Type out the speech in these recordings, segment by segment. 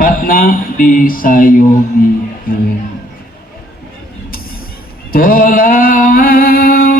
tempatna disayogikeun. Tola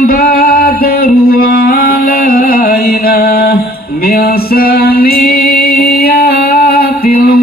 badru alaina min saniyatil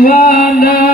wada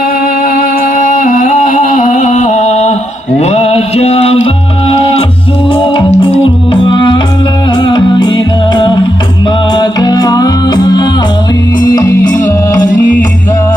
wajaba syukru alaina mada'ali lahida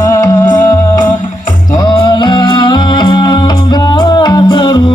tola badru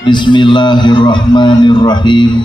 Bismillahirrahmanirrahim.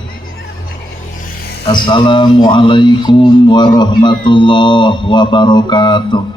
Assalamualaikum warahmatullahi wabarakatuh.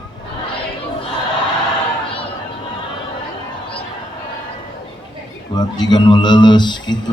Buat jika nu leuleus gitu.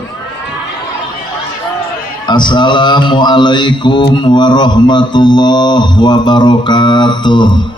Assalamualaikum warahmatullahi wabarakatuh.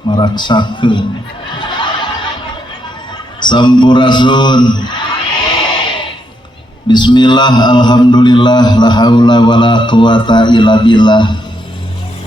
Maraksakeun sampurasun. Bismillah, alhamdulillah, la haula wala quwata illa billah.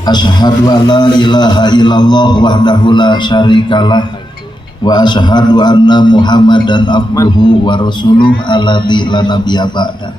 Asyhadu an la ilaha illallah wahdahu la syarikalah wa asyhadu anna Muhammadan abduhu wa rasuluh alladzi la nabiyya ba'da.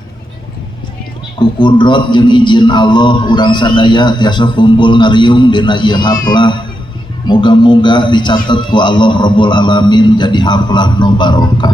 Ku kudrat jeung izin Allah urang sadaya tiasa kumpul ngariung dina ieu haflah. Moga-moga dicatat ku Allah Rabbul Alamin jadi haflah nu barokah.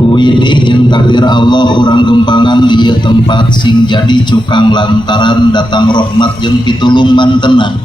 Kuwini jeung takdir Allah urang gempangan di ieu tempat sing jadi cukang lantaran datang rahmat jeung pitulung mantena.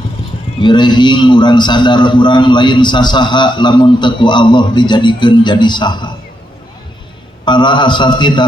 Wirehing urang sadar urang lain sasaha lamun teu ku Allah dijadikeun jadi saha. Para asatidah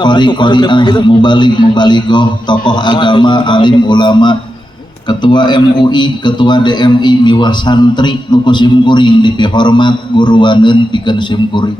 qori-qoriah mubalig-mubalighah tokoh agama alim ulama Ketua MUI, Ketua DMI, miwah santri nuku simkuring dipihormat guruwaneun pikeun simkuring.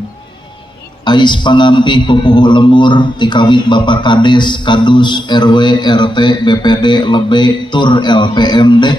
Ais pangampih pupuh lemur tikawit Bapak Kades, Kadus, RW, RT, BPD, Lebe, Tur, LPMD,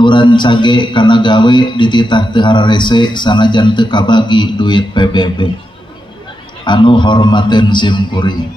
nuran cage kana gawe dititah teu hararese sanajan teu kabagi duit PBB. Anu hormateun simkuring.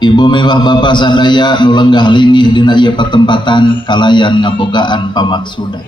Ibu mewah bapak sadaya nu lenggah linggih dina ieu patempatan kalayan ngabogaan pamaksudan.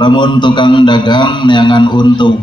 Lamun tukang dagang neangan untung,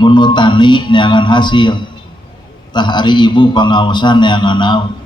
mun tani neangan hasil. Tah ari ibu pangaosan neangan naon.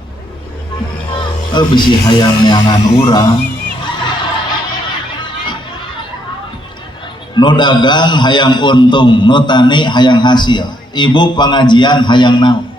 Bisi hayang neangan urang. Nu dagang hayang untung, nu tani hayang hasil. Ibu pangajian hayang naon.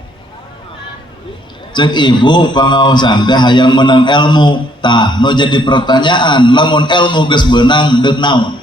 Cek ibu pangaosan teh hayang menang ilmu. Tah nu jadi pertanyaan, lamun ilmu geus beunang deuk naon?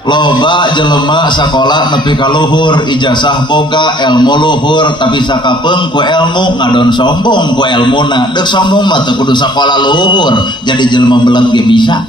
Loba jelema sakola nepi ka luhur, ijazah boga, ilmu luhur, tapi sakapeung ku ilmu ngadon sombong ku ilmuna. Deuk sombong mah teu kudu sakola luhur, jadi jelema belet ge bisa.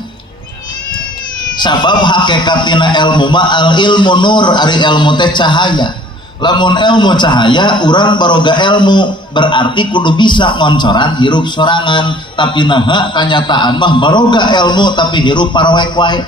Sabab hakikatina ilmu mah al ilmu nur, ari ilmu teh cahaya. Lamun ilmu cahaya, urang baroga ilmu berarti kudu bisa ngoncoran hirup sorangan. Tapi naha kanyataan mah baroga ilmu tapi hirup parawek wae.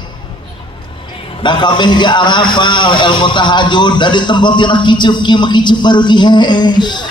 Da kabeh ge arapal ilmu tahajud da ditempotina kiceup kieu mah kiceup barugi hees.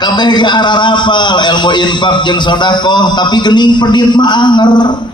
Kabeh ge ararapal ilmu infak jeung sedekah tapi geuning pedit mah anger.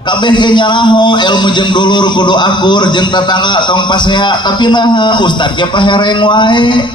Kabeh ge nyaraho ilmu jeung dulur kudu akur jeung tetangga tong pasea tapi nah ustad ge pahereng wae.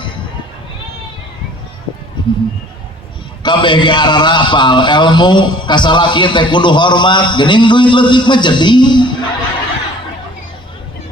Kabeh ge ararapal ilmu kasalaki teh kudu hormat geuning duit leutik mah jadi.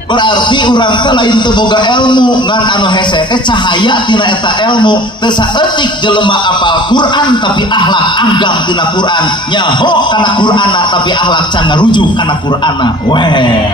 Berarti urang teh lain teu boga ilmu ngan anu hese teh cahaya tina eta ilmu teu saeutik jelema apal Quran tapi akhlak anggang tina Quran, nyaho kana Qur'ana tapi akhlak can ngarujuk kana Qur'ana. Weh.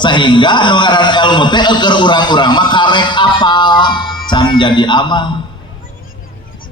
Sehingga nu ngaran ilmu teh eukeur urang-urang mah karek apal can jadi amal.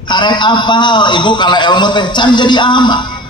Karek apal ibu kana ilmu teh can jadi amal.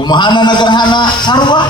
kumahana nagerhana sarua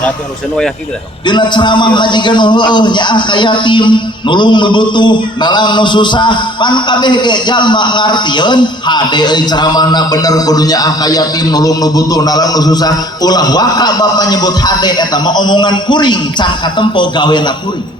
dina ceramah majikan heueuh nyaah ka yatim nulung nu butuh nalang nu susah pan kabeh ge jalma ngartieun hade euy ceramahna bener kudu nyaah ka yatim nulung nu butuh nalang nu susah ulah waka bapa nyebut hade eta mah omongan kuring can katempo gawena kuring.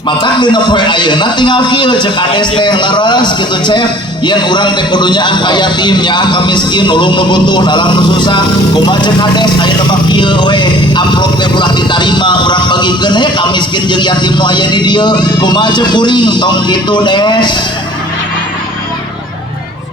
Matak dina poe ayeuna tinggal kieu ceuk hades teh leres kitu cep yen urang teh kudu nyaah ka yatim nyaah ka miskin nulung nu butuh nalang nu susah kumaha ceuk hades ayeuna mah kieu we amplop teh ulah ditarima urang bagikeun he ka miskin jeung yatim nu aya di dieu kumaha ceuk kuring tong kitu des.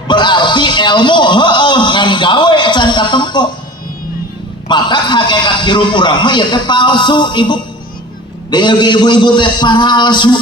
Berarti ilmu heueuh ngan gawe can katempo. Matak hakikat hirup urang mah ieu teh palsu ibu. Deui ibu-ibu teh palsu.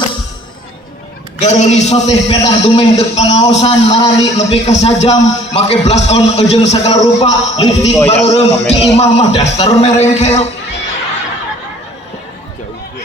Gareulis teh pedah dumeh dek pangaosan marani nepi ka sajam make blush on jeung sagala rupa lipstik bareureum di imah mah dasar merengkel.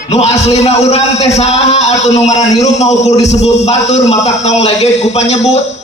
Nu aslina urang teh saha atuh nu ngaran hirup mah ukur disebut batur matak tong legek ku panyebut.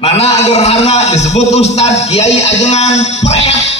Mana gerhana disebut ustad kiai ajengan pret.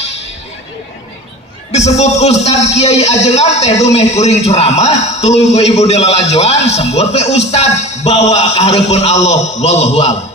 Disebut ustad kiai ajengan teh dumeh kuring ceramah tuluy ku ibu di lalajoan sembut teh ustad bawa ka hareupeun Allah wallahu a'lam.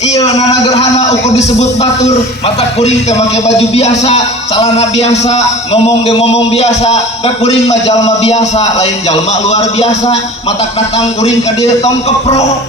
Iya nana gerhana ukur disebut batur mata kuring teh make baju biasa celana biasa ngomong ge ngomong biasa da kuring mah jalma biasa lain jalma luar biasa mata datang kuring ka dieu tong kepro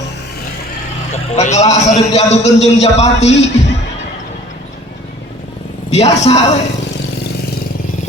da kala sadeuk diadukeun jeung japati biasa we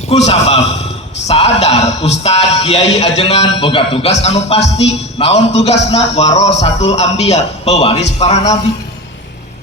kusabab sadar ustad kiai ajengan boga tugas anu pasti naon tugasna warasatul anbiya pewaris para nabi.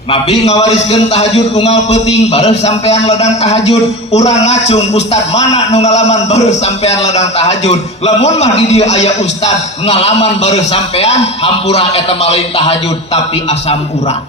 Nabi ngawariskeun tahajud unggal peuting bareuh sampean ledang tahajud urang ngacung ustad mana nu ngalaman bareuh sampean ledang tahajud lamun mah di dieu aya ustad ngalaman bareuh sampean hampura eta mah lain tahajud tapi asam urang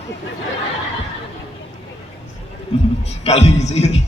kali sih.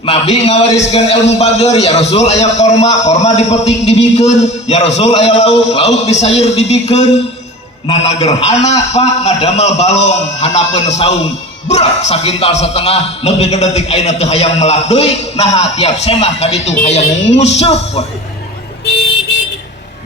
Nabi ngawariskeun ilmu bager ya Rasul aya korma dipetik dibikeun ya Rasul aya lauk disayur dibikeun. Nana gerhana pak ngadamel balong hanapeun saung berat sakintal setengah nepi ka detik ayeuna teu hayang melak deui nah tiap semah ka ditu hayang nguseup.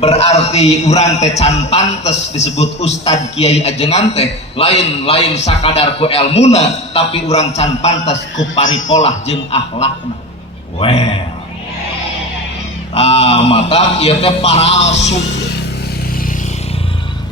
Berarti urang teh can pantes disebut ustad kiai ajengan teh lain sakadar ku elmuna tapi urang can pantes ku paripolah jeung akhlakna. Well mata ieu teh palsu.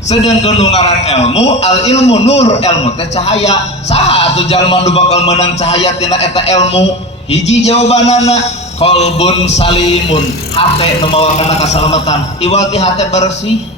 Sedangkan nu ngaran ilmu al ilmu nur ilmu teh cahaya saha atuh jalma nu bakal meunang cahaya tina eta ilmu hiji jawabanana qalbun salimun hate nu mawa kana kasalamatan iwati hate bersih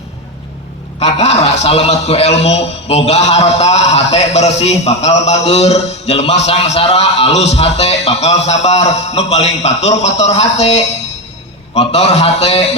kakara salamet ku ilmu boga harta hate bersih bakal bager jelema sangsara alus hate bakal sabar nu paling patur kotor hate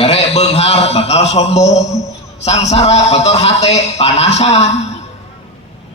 bere beunghar bakal sombong sangsara kotor hate panasan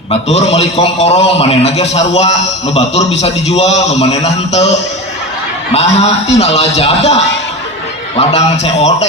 batur meuli kongkorong manehna ge sarua nu batur bisa dijual nu manehna henteu maha tina lajada ladang COD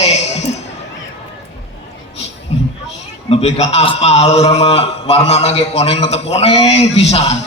nepi ka apal urang mah warnana ge koneng teh koneng pisan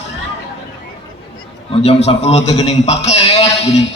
jam 10 teh geuning paket geuning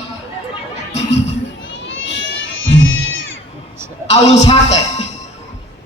alus hate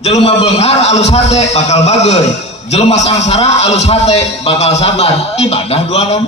jelema beunghar alus hate bakal bager jelema sangsara alus hate bakal sabar ibadah duanan.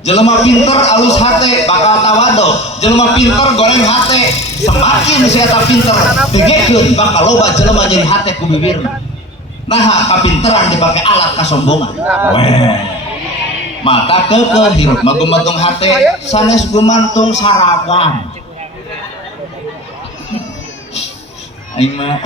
Jelema pinter alus hate bakal tawado jelema pinter goreng hate semakin si eta pinter digekeun bakal loba jelema jadi hate ku bibirna nah kapinteran dipake alat kasombongan. Mata keukeuh hirup mah gumantung hate sanes gumantung saragam aing mah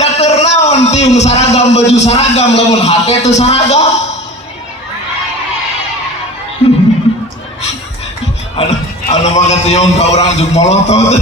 dater naon tiung saragam baju saragam lamun hate teu saragam anu mangga tiung ka urang jeung molotot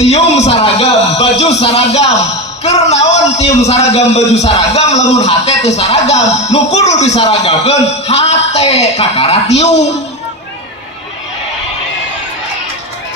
tiung saragam baju saragam keur naon tiung saragam baju saragam lamun hate teu saragam nu kudu disaragakeun hate kakara tiung.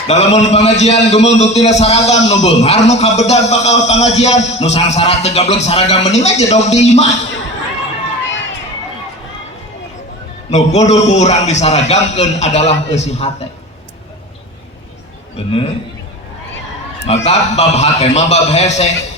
Dalam pengajian gumuntung tina saragam nu beunghar nu kabedag bakal pengajian nu sangsara teu gablek saragam mending aja dog di imah nu kudu ku urang disaragamkeun adalah eusi hate. Bener. Maka bab hate mah bab hese.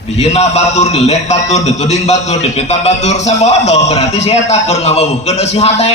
Dihina batur, dilek batur, dituding batur, dipita batur, sabodoh berarti si eta keur ngawawuhkeun eusi hate.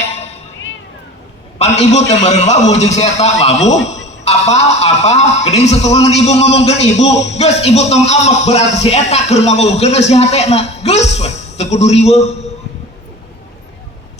Pan ibu teh meureun wawuh jeung si eta wawuh apa geuning satulungan ibu ngomongkeun ibu, geus ibu tong amok berarti si eta keur ngawawuhkeun eusi hatena. Geus we, teu kudu riweuh.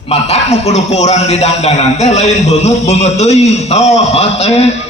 Matak nu kudu ku urang didangdanan teh lain beungeut teuing toh hate.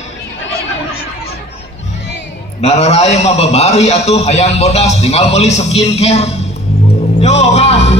Dararaya mah babari atuh hayang bodas tinggal meuli skincare. Yo Kang.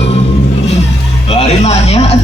Bari nanya.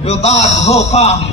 Yo tat ho Kang.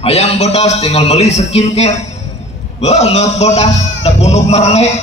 Hayang bodas tinggal meuli skincare. Beungeut bodas da punuk merenge.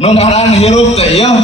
Nu ngaran hirup teh ieu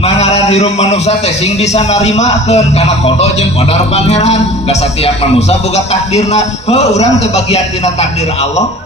nangaran hirup manusia teh sing bisa narimakeun kana kodo jeung qadar pangeran. Da satiap manusia boga takdirna. Heuh urang teh bagian tina takdir Allah.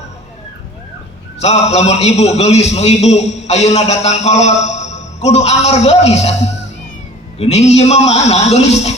Sok lamun ibu geulis nu ibu ayeuna datang kolot kudu anger geulis atuh. Geuning ieu mah mana geulis teh.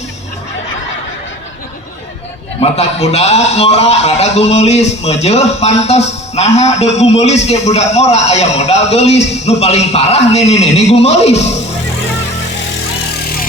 Mata budak ngora rada gumeulis meujeuh pantes naha deuk gumeulis ge budak ngora aya modal geulis nu paling parah neni gumeulis.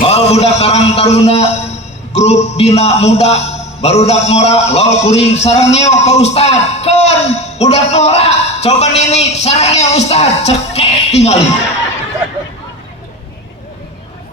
Lol budak Karang Taruna grup bina muda barudak ngora lol kuring sareng ngeok ka ustad keun budak ngora coba nini sarangnya ustad cekek tinggali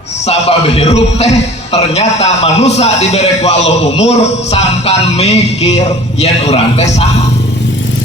sabab hirup teh ternyata manusia diberi ku Allah umur sangkan mikir yen urang teh saha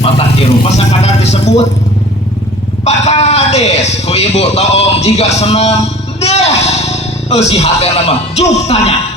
mata hirup masa kadang disebut Pak Kades ku ibu toong jika senang deh si hati nama juh tanya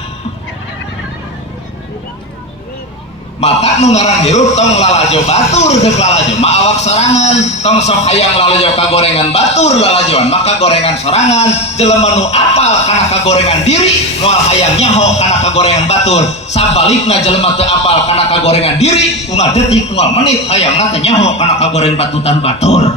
mata nu ngaran hirup tong lalajo batur deuk lalajo ma awak sorangan tong sok hayang lalajo kagorengan batur lalajoan maka gorengan sorangan jelema nu apal kana kagorengan diri moal hayang nyaho kana kagorengan batur sabalikna jelema teu apal kana kagorengan diri unggal detik unggal menit hayangna teh nyaho kana kagoreng batutan batur.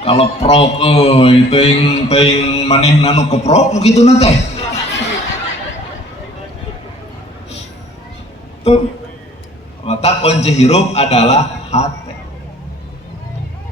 Kalau prok teuing manehna nu keprok nu kituna teh tuh mata kunci hirup adalah hate.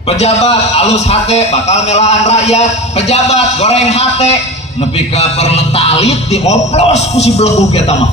Pejabat alus hate bakal melaan rakyat, pejabat goreng hate nepi ka perletalit dioplos ku si belegug eta mah.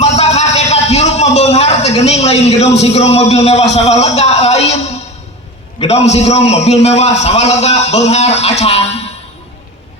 Mata hakikat hirup mah beunghar teh geuning lain gedong sigrong mobil mewah sawah lega lain. Gedong sigrong mobil mewah sawah lega beunghar acan.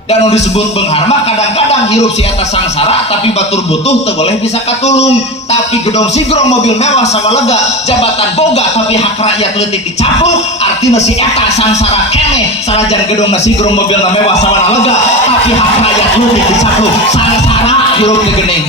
Dan nu disebut beunghar mah kadang-kadang hirup si eta sangsara tapi batur butuh teu boleh bisa katulung tapi gedong sigrong mobil mewah sama lega jabatan boga tapi hak rakyat leutik dicapluk artina si eta sangsara keneh sanajan gedong sigrong mobil mewah sama lega tapi hak rakyat leutik dicapluk sangsara hirup di geuning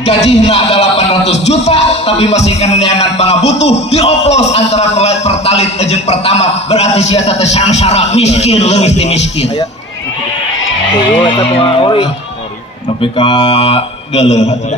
gajihna 800 juta tapi masih kena neangan pangabutuh dioplos antara pertalit jeung pertama berarti si eta teh sangsara miskin leuwih ti miskin. Tuh, eta tua ori. Nepi ka geuleuh atuh.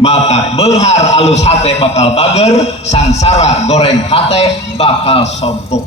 Maka beunghar alus hate bakal bager, sangsara goreng hate bakal sompok.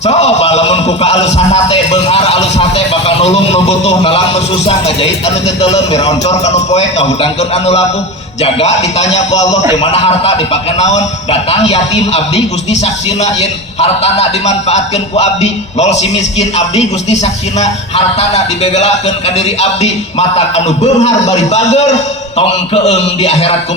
Coba lamun ku kaalusan hate beunghar alus hate bakal nulung nu butuh nalang nu susah ngajahit anu teu teuleum miraoncor ka nu poe kahudangkeun anu labuh jaga ditanya ku Allah di mana harta dipake naon datang yatim abdi Gusti saksina yen hartana dimanfaatkeun ku abdi lol si miskin abdi Gusti saksina hartana dibebelakeun ka diri abdi mata anu beunghar bari bager tong keung di akhirat ku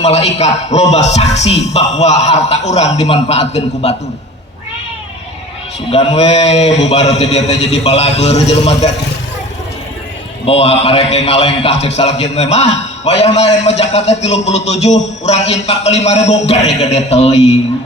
malaikat loba saksi bahwa harta urang dimanfaatkeun ku batur. Sugan we bubar teh dia teh jadi balagur jelema teh bawa kareke ngalengkah cek salakit teh mah wayahna mah Jakarta 37 urang infak ke 5.000 gede-gede teuing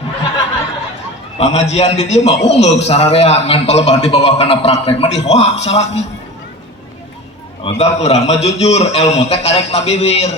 pengajian di dieu mah ungeuk sararea ngan palebah dibawa kana praktek mah dihoak salakit otak urang mah jujur ilmu teh karekna bibir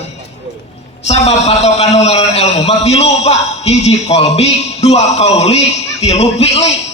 sabab patokan nu ngaran ilmu mah tilu Pak hiji kolbi dua kauli tilu fi'li.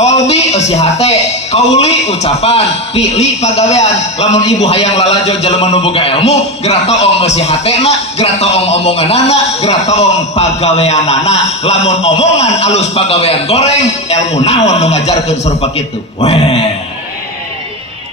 kolbi eusi hate, kauli ucapan, fi'li pagawean. Lamun ibu hayang lalajo jelema nu boga ilmu, geura toong eusi hatena, geura toong omonganana, geura toong pagaweanana. Lamun omongan alus pagawean goreng, ilmu naon nu ngajarkeun sarupa kitu. Weh.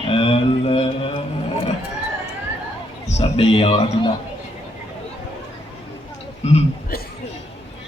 Allah. Sadeo atuh.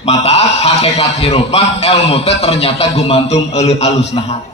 Mata hakikat hirup mah ilmu teh ternyata gumantung euleuh alusna hati.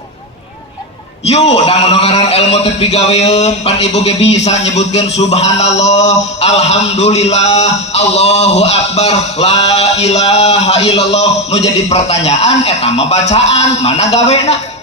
Yuk da ngaran ilmu teh pigaweun pan ibu ge bisa nyebutkeun subhanallah, alhamdulillah, Allahu akbar, la ilaha illallah. Nu jadi pertanyaan eta mah bacaan, mana gawena?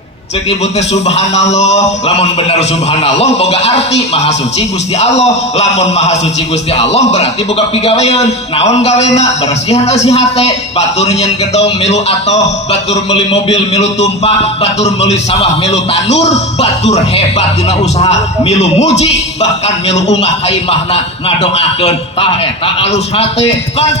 Cek ibu teh subhanallah, lamun bener subhanallah boga arti maha suci Gusti Allah. Lamun maha suci Gusti Allah berarti boga pigaweun. Naon gawena? Bersihan eusi hate, batur nyen gedong milu atoh, batur meuli mobil milu tumpak, batur meuli sawah milu tanur, batur hebat dina usaha milu muji, bahkan milu ungah ka imahna ngadoakeun. Tah eta alus hate. Kan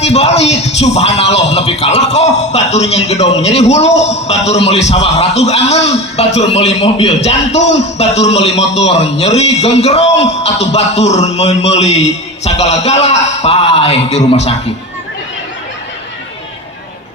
tibalik subhanallah nepi ka leko, batur nyen gedong nyeri hulu, batur meuli sawah ratu angen, batur meuli mobil jantung, batur meuli motor nyeri genggerong, atau batur meuli sagala-gala paeh di rumah sakit.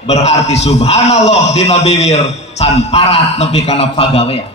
Berarti subhanallah dina bibir can parat nepi kana pagawean.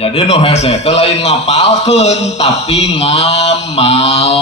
Jadi nu hese teh lain ngapalkeun tapi ngamal.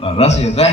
Leres ieu teh.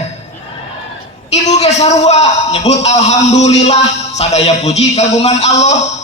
Ibu ge sarua nyebut alhamdulillah, sadaya puji kagungan Allah.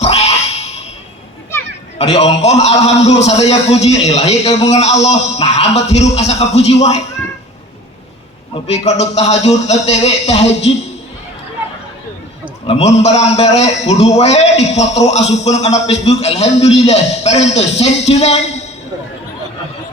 Ari ongkoh alhamdulillah sadaya puji ilahi kagungan Allah. Nah hambat hirup asa kapuji wae. Tapi kaduk tahajud OTW tahajud. Lamun barang bere kudu wae dipotro asupkeun kana Facebook alhamdulillah bareng teh sentimen.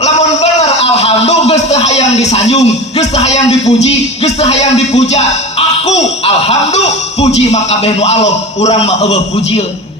Lamun bener alhamdulillah geus teu hayang disanjung, geus teu hayang dipuji, geus teu hayang dipuja. Aku alhamdulillah puji mah kabeh nu Allah, urang mah eueuh pujieun.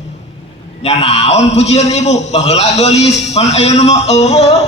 Nya naon pujian ibu? Baheula geulis, pan ayeuna mah eueuh.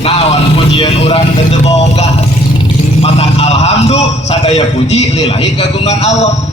Naon pujian urang teh teu boga. Matang alhamdulillah sadaya puji lillahi kagungan Allah.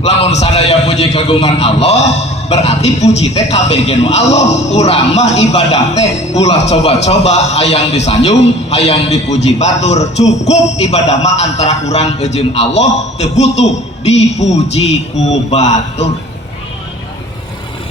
Lamun sadaya puji kagungan Allah berarti puji teh kabeh ge nu Allah. Urang mah ibadah teh ulah coba-coba hayang disanjung, hayang dipuji batur. Cukup ibadah mah antara urang jeung Allah, teu butuh dipuji ku batur.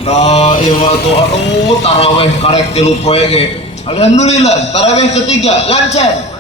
Da ieu tuh aduh tarawih karek 3 poe ge. Alhamdulillah tarawih ketiga lancar.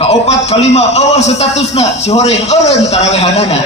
Kaopat kalima eueuh statusna si horeng eureun tarawihanana.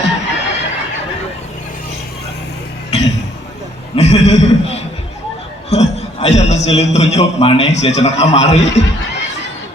Aya nu silin tunjuk maneh sia cenah kamari.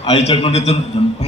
Aya cek nu ditunjuk jempe.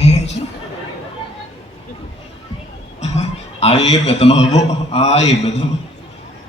Aib eta mah Bu, aib eta mah.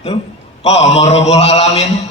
Tuh, qamar rabbul alamin.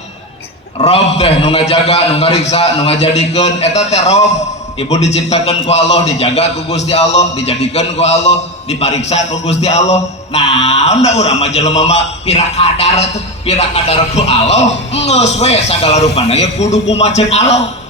Rob teh nu ngajaga, nu ngariksa, nu ngajadikeun eta teh Rob. Ibu diciptakan ku Allah, dijaga ku Gusti Allah, dijadikan ku Allah, dipariksa ku Gusti Allah. Nah, unda urang mah jelema mah pira kadar atuh, pira kadar ku Allah, geus we sagala rupana ge kudu kumaceun Allah.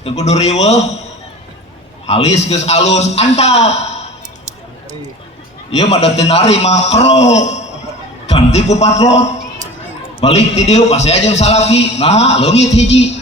Teu kudu riweuh. Halis geus alus, antap. Ieu mah da teu narima krok. Ganti ku patlot. Balik ti dieu pas aja salaki. Nah, leungit hiji.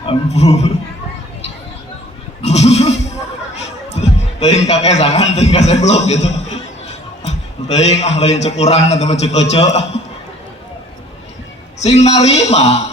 Ampun. Teuing kakesangan, teuing kaseblok gitu. Teuing lain cek urang atau cek oco. Sing narima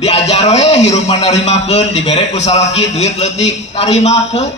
diajar we hirup manarimakeun, dibere ku salaki duit leutik tarimakeun.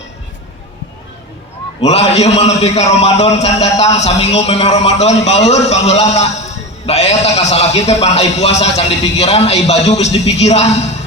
Ulah ieu mah nepi ka Ramadan can datang saminggu memeh Ramadan baeur pangheulana. Da eta ka salaki teh pan ai puasa can dipikiran, ai baju geus dipikiran.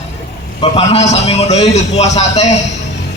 Bapana saminggu deui di puasa teh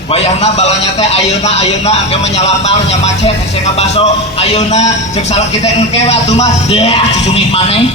wayahna balanya teh ayeuna engke menyalapar nya macet hese ngabaso ayeuna ceuk salaki teh engke atuh mah dah cicungit maneh.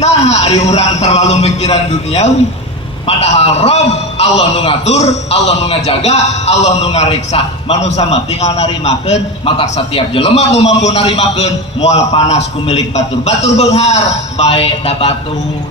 Nah ari urang terlalu mikiran duniawi, padahal Rob Allah nu ngatur, Allah nu ngajaga, Allah nu ngariksa. Manusia mah tinggal narimakeun, matak setiap jelema nu mampu narimakeun moal panas ku milik batur. Batur beunghar bae da batur.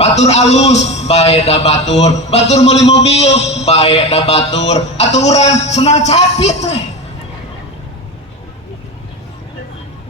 batur alus bae da batur, batur meuli mobil bae da batur, atuh urang senang capit teh.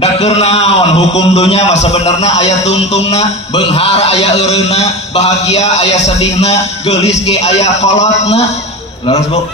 Da keur naon hukum dunya mah sebenarnya aya tungtungna, beunghar aya eureuna, bahagia aya sedihna, geulis ge aya kolotna. Leres Bu.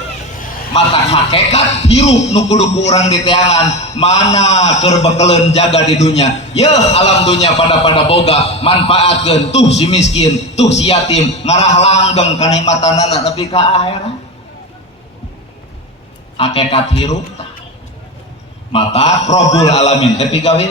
Mata hakikat hirup nu kudu ku urang diteangan mana keur bekeleun jaga di dunya. Yeuh alam dunya pada boga manfaatkeun tuh si miskin, tuh si yatim, ngarah langgeng kanikmatanana nepi ka akhirat. Hakikat hirup tah. Mata Rabbul Alamin teh pigawe.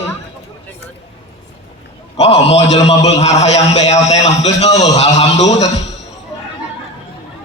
Oh mau jelema beunghar hayang BLT mah geus alhamdulillah.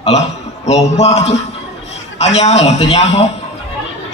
Alah loba tuh. Anyaho teu nyaho.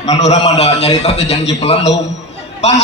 Ngan urang mah da nyarita teh janji pelendung. Pan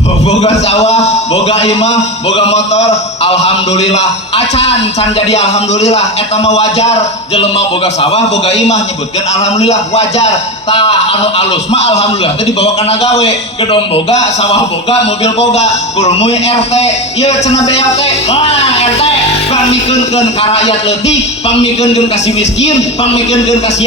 boga sawah, boga imah, boga motor, alhamdulillah. Acan can jadi alhamdulillah eta mah wajar. Jelema boga sawah, boga imah nyebutkeun alhamdulillah wajar. Tah anu alus mah alhamdulillah teh dibawa kana gawe. Gedong boga, sawah boga, mobil boga, kurumuy RT. Ieu cenah BLT. Wah, RT pangmikeunkeun ka rakyat leutik, pangmikeunkeun ka si miskin, pangmikeunkeun ka si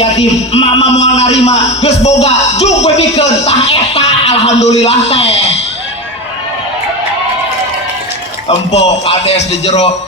yatim. Mama moal narima geus boga, jug bebikeun tah eta alhamdulillah teh. Empok kades di jero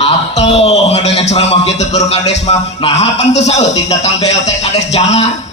atau ngadenge ceramah kitu keur kades mah nah kan teu saeutik datang BLT kades jangan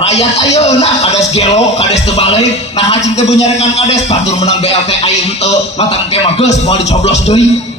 rakyat ayeuna kades gelo kades teu balik nah cing teh bunyarekan kades batur menang BLT ayeuna teu matang ke mah geus moal dicoblos deui.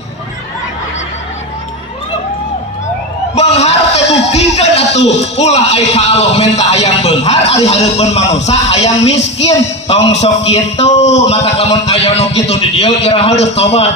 Beunghar teh buktikeun atuh ulah ai ka Allah menta hayang beunghar ari hareupeun manusia hayang miskin tong sok kitu mata lamun aya nu kitu di dieu ira hareup tobat.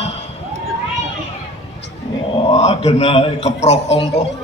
Wah geuna keprok ongkoh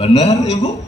bener ibu.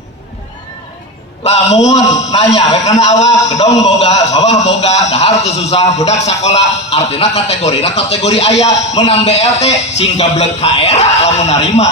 Lamun nanya we kana awak gedong boga sawah boga dahar teu susah budak sakola artina kategori aya menang BLT sing gablek ka era lamun narima.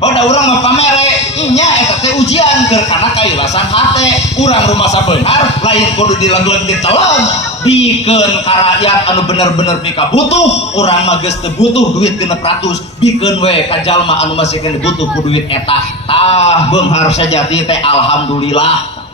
Bada urang mah pamere nya eta teh ujian keur kana kailasan hate urang rumasa beunghar lain kudu dilegleg diteleg bikeun ka rakyat anu bener-bener pika butuh urang mah geus teu butuh duit genep ratus bikeun we ka jalma anu masih kene butuh ku duit eta tah beunghar sajati teh alhamdulillah.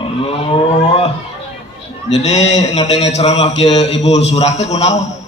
Allah. Jadi ngadenge ceramah kieu Ibu Surah teh kunaon?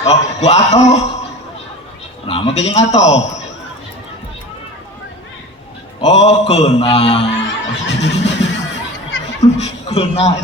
Oh, ku atoh. Nah, mah jeung atoh. Oh, keuna. Keuna.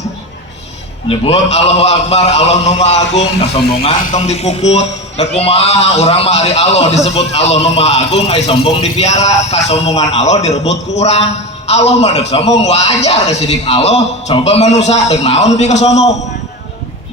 Nyebut Allahu Akbar, Allah nu Maha Agung, kasombongan tong dikukut. Da kumaha urang mah ari Allah disebut Allah nu Maha Agung, ai sombong dipiara, kasombongan Allah direbut ku urang. Allah mah deuk sombong wajar da sidik Allah, coba manusia deuk naon nepi ka sombong.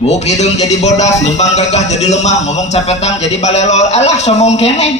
Buk hidung jadi bodas, lempang gagah jadi lemah, ngomong capetang jadi balelor, alah sombong keneh.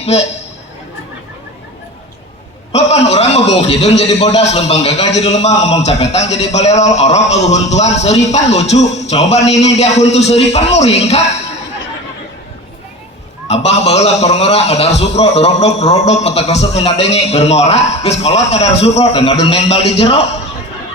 Papan orang mah buk hidung jadi bodas, lempang gagah jadi lemah, ngomong capetang jadi balelor, orok huntuan seripan lucu, coba nini dia huntu seripan muring kak. Abah baheula keur ngora ngadar sukro, dorok-dok mata kesep ngadenge keur ngora, geus kolot ngadar sukro dan ngadun main bal di jero.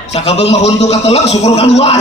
Sakabeung mah huntu kateleg sukro kaluar.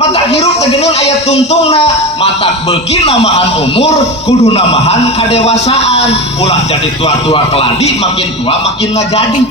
Mata hirup tegeneun aya tungtungna, mata beuki namahan umur, kudu namahan kadewasaan. Ulah jadi tua-tua keladi, makin tua makin ngajadi.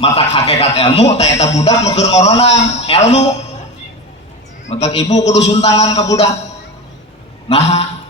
Mata hakikat ilmu, teh eta budak nu keur ngoronang ilmu. Mata ibu kudu suntangan ka budak. Nah,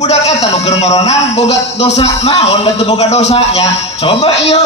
budak eta nu keur ngoronang boga dosa naon batu boga dosanya. Coba ieu.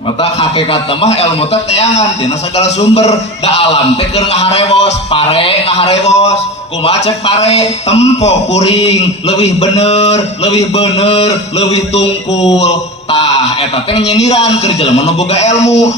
Mata hakikat mah ilmu teh teangan tina segala sumber da alam teh keur ngaharewos pare ngaharewos kumaha cek pare tempo kuring leuwih bener leuwih tungkul tah eta teh nyindiran keur jelema nu boga ilmu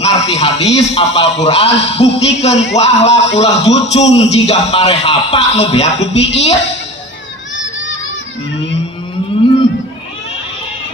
ngarti hadis apal Quran buktikeun ku akhlak ulah jucung jigah pare hapa nu beak ku piit.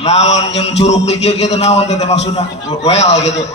Naon yang curug di kieu kitu naon teh maksudna well gitu.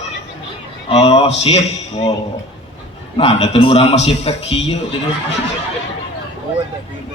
Oh sip. Oh. Nah da teu urang mah sip teh kieu gitu.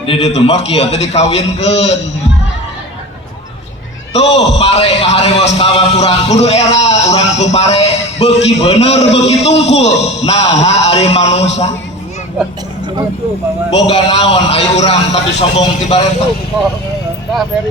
di ditu mah kieu teh dikawinkeun. Tuh pare kaharewos kawan urang kudu era urang ku pare beuki bener beuki tungkul. Nah ari manusia boga naon aya urang tapi sombong ti bareta.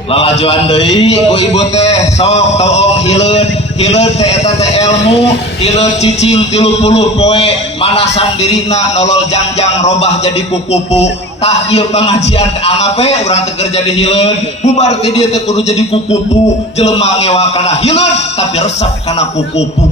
Lalajoan deui ku ibu teh sok toong hileud teh eta teh ilmu hileud cicing 30 poe manasan dirina nolol jangjang robah jadi kupu-kupu. Tah ieu pengajian teh angape urang teh kerja di hileud bubar teh dieu teh kudu jadi kupu-kupu jelema ngewa kana hileud tapi resep kana kupu-kupu.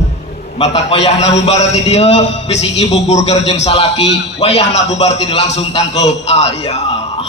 Mata wayahna bubar ti dieu bisi ibu burger jeung salaki wayahna bubar ti langsung tangkeup ayah.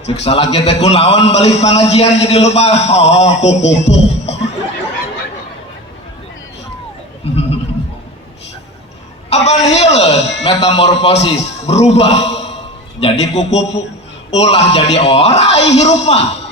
Cek salaki teh kunaon balik pengajian jadi lupa oh kupu-kupu. Apaan hileud metamorfosis berubah jadi kupu-kupu ulah jadi orai hirup mah.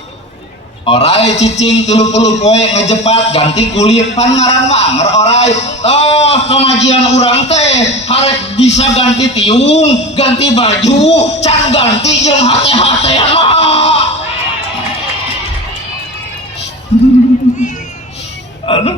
Orai cicing 30 poe ngejepat ganti kulit pan ngaran mah anger orai. Oh pengajian urang teh harek bisa ganti tiung ganti baju can ganti jeung hate-hate mah. Aduh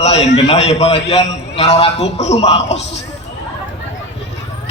lain kena ya pengajian ngararaku rumaos.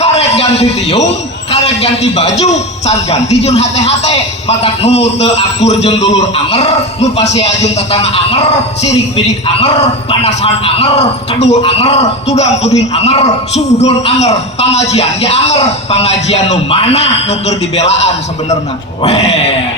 Karek ganti tiung, karek ganti baju, can ganti jeung hate-hate. Matak nu teu akur jeung dulur anger, nu pasea jeung tetangga anger, sirik bidik anger, panasan anger, kedul anger, tudang puding anger, sudon anger, pengajian ge anger, pengajian nu mana nu keur dibelaan sebenarnya. Weh.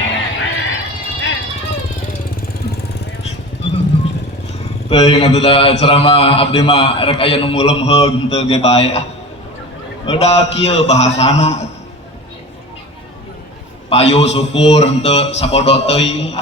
Teuing atuh ceramah abdi mah rek aya nu mulem heug teu ge bae. Udah kieu bahasana payu syukur henteu sabodo teuing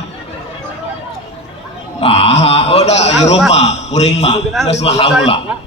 nah udah hirup mah kuring mah geus lahaula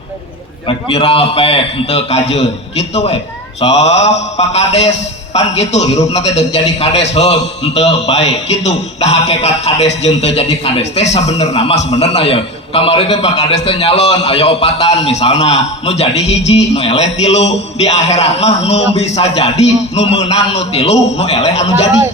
rek viral pek henteu kajeun kitu we sok Pak Kades pan kitu hirupna teh jadi kades heug henteu bae kitu da hakikat kades jeung teu jadi kades teh sabenerna mah sebenarnya ya kamari teh Pak Kades teh nyalon aya opatan misalna nu jadi hiji nu eleh tilu di akhirat mah nu bisa jadi nu meunang nu tilu nu eleh anu jadi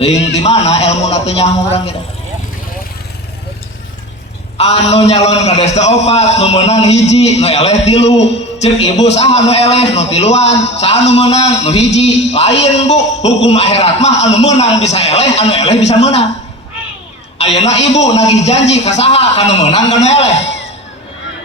teuing di mana ilmuna teu nyaho urang kita anu nyalon kades teh opat nu meunang hiji nu eleh tilu cek ibu saha nu eleh nu tiluan saha nu meunang nu hiji lain bu hukum akhirat mah anu meunang bisa eleh anu eleh bisa meunang. Ayeuna ibu nagih janji ka saha kana meunang kana eleh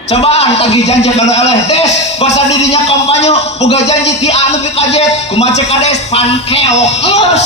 cobaan tagih janji kana eleh des basa dirinya kampanye boga janji ti anu pi kajet kumaha cek kades pankeok geus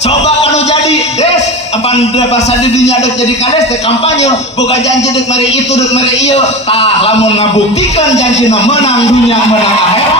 coba kanu jadi des apan basa dirinya dek jadi kades teh kampanye boga janji dek mari itu dek mari ieu tah lamun ngabuktikeun janjina menang dunia menang akhirat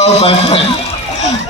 oh my friend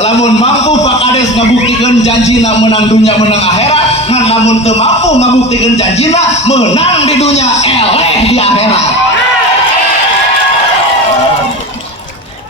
lamun mampu Pak Kades ngabuktikeun janjina menang dunia menang akhirat ngan lamun teu mampu ngabuktikeun janjina menang di dunia eleh di akhirat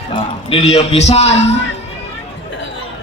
nah di dieu pisan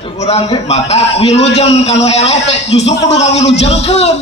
cukurang ge mata wilujeng kanu eleh teh justru kudu ngawilujengkeun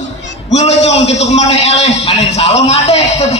wilujeng kitu maneh eleh maneh insya Allah ngadek teh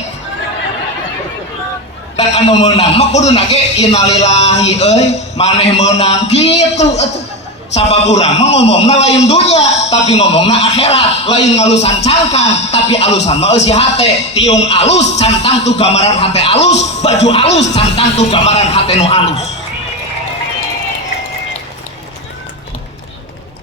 dan anu meunang mah kudu nage innalillahi euy maneh meunang kitu atuh sabab urang mah ngomongna lain dunya tapi ngomongna akhirat lain ngalusan cangkang tapi alusan mah eusi hate tiung alus cantang tu gambaran hate alus baju alus cantang tu gambaran hate nu alus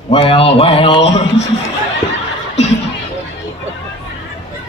well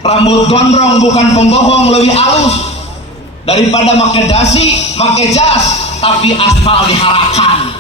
rambut gondrong bukan pembohong lebih alus daripada make dasi, make jas, tapi aspal diharakan.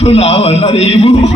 Kunaon ari ibu?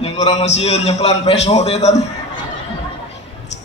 Yang orang masieun nyeklan peso deh tadi.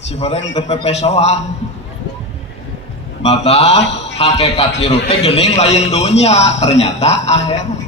Si bareng teh pesoan. Mata hakikat hirup teh geuning lain dunya, ternyata akhirat.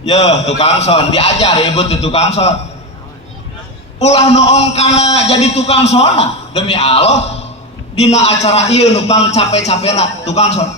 Ya, tukang son diajar ibu tuh tukang son. Ulah noong kana jadi tukang sona demi Allah dina acara ieu nu pang capek-capena tukang son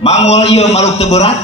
mangul ieu maluk teu berat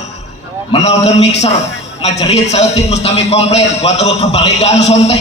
menolkeun mixer ngajerit saeutik mustami komplain kuat eueuh kebaligaan son teh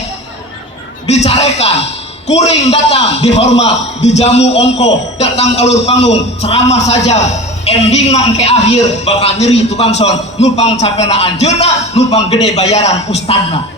dicarekan kuring datang dihormat dijamu ongko datang kalur panggung ceramah saja endingna ke akhir bakal nyeri tukang son nupang capena anjeuna nupang gede bayaran ustadna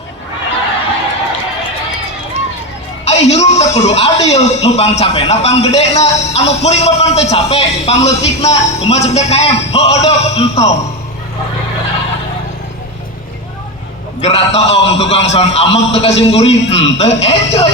ai hirup teh kudu adil nupang capena pang gedena anu kuring mah pang teu capek pang leutikna kumaha cek DKM heueuh entong gerata om tukang son amak teu kasih kuring teu enjoy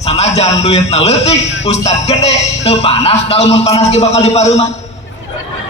sanajan duitna leutik ustad gede teu panas da lamun panas ge bakal dipareumah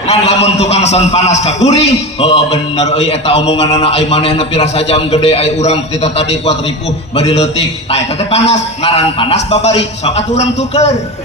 ngan lamun tukang son panas ka kuring bener euy eta omonganna ai manehna pirasa jam gede ai urang kita tadi kuat ripuh bari leutik tah eta teh panas ngaran panas babari sok atuh urang tuker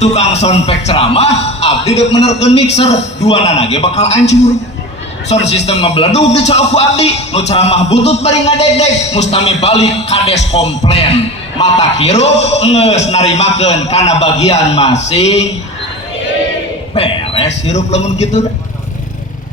tukang son pek ceramah abdi deuk menerkeun mixer duanana ge bakal hancur sound system ngebledug di cak aku abdi nu ceramah butut bari ngadeg-deg mustami balik kades komplain mata hirup ngeus narimakeun kana bagian masing beres hirup lamun kitu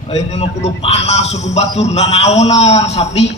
ini mah kudu panas kudu batur nanaonan sabdi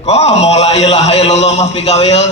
komo la ilaha illallah mah pigaweun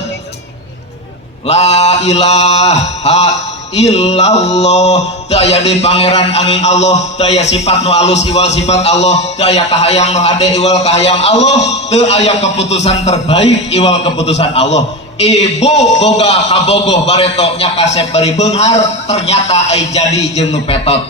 la ilaha illallah teu aya deui pangeran angin Allah teu aya sifat nu alus iwal sifat Allah teu aya kahayang nu hade iwal kahayang Allah teu aya keputusan terbaik iwal keputusan Allah ibu boga kabogoh bareto nya kasep bari beunghar ternyata ai jadi jeung nu petot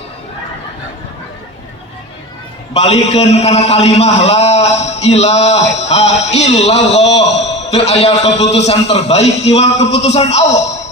balikeun kana kalimah la ilaha illallah teu aya keputusan terbaik iwal keputusan Allah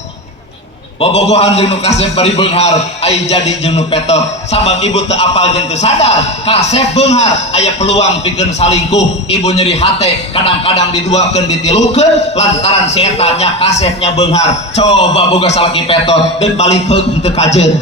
bobogohan jeung nu kasep bari beunghar ai jadi jeung nu petot sabab ibu teu apal jeung teu sadar kasep beunghar aya peluang pikeun salingkuh ibu nyeri hate kadang-kadang diduakeun ditilukeun lantaran si eta nya kasep nya beunghar coba boga salaki petot deuk balik heug teu kajeun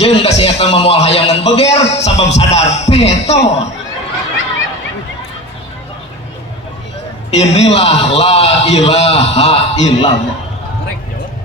jeung da si eta mah moal hayangan beger sabab sadar petot inilah la ilaha illallah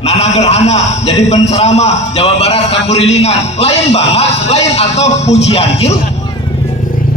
nana gerhana jadi penceramah Jawa Barat kapurilingan lain banget lain atau pujian kieu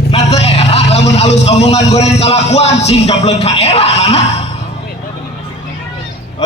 na teu era lamun alus omongan goreng kalakuan sing gableug ka era nana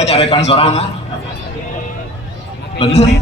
carekan sorangan bener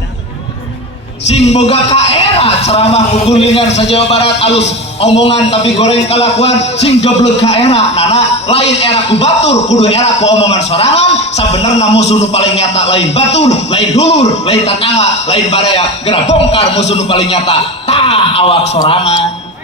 sing boga ka era ceramah ngugulingan sa Jawa Barat alus omongan tapi goreng kalakuan sing gableug ka era nana lain era ku batur kudu era ku omongan sorangan sabenerna musuh nu paling nyata lain batur lain dulur lain tatangga lain baraya geura bongkar musuh nu paling nyata tah awak sorangan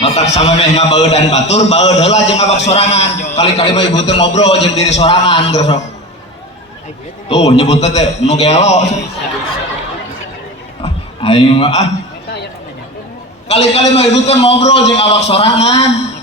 matak samemeh ngabaeudan batur baeud heula jeung awak sorangan kali-kali mah ibu teh ngobrol jeung diri sorangan geus sok tuh nyebutna teh nu gelo aing mah kali-kali mah ibu teh ngobrol jeung awak sorangan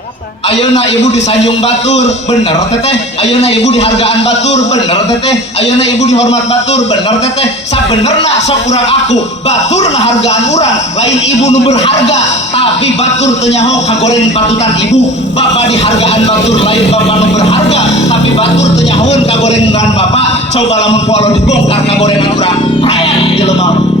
ayeuna ibu disanjung batur bener teteh ayeuna ibu dihargaan batur bener teteh ayeuna ibu dihormat batur bener teteh sabenerna sok urang aku batur na hargaan urang lain ibu nu berharga tapi batur teu nyaho kagoreng patutan ibu bapa dihargaan batur lain bapa nu berharga tapi batur teu nyahoeun kagorengan bapa coba lamun ku Allah dibongkar kagorengan urang prayan jelema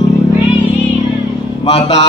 mata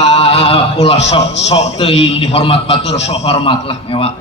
ulah sok teuing dihormat batur sok hormat lah mewah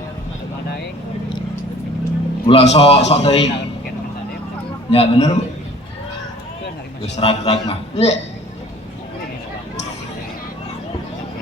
ulah sok teuing ya bener geus rag-rag mah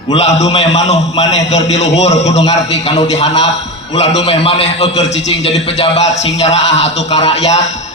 ulah dumeh maneh keur di luhur kudu ngarti kanu dihanap ulah dumeh maneh keur cicing jadi pejabat sing nyaraah atuh ka rakyat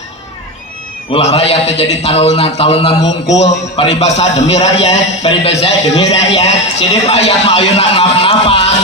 ulah rakyat jadi talonan mungkul paribasa demi rakyat sidik rakyat mah ayeuna ngap-ngapan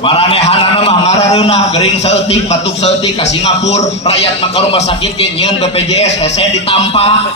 maranehanana mah ngarareunah gering saeutik batuk saeutik ka Singapura rakyat mah ka rumah sakit ge nyieun BPJS hese ditampa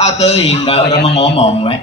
ateuing da urang ngomong we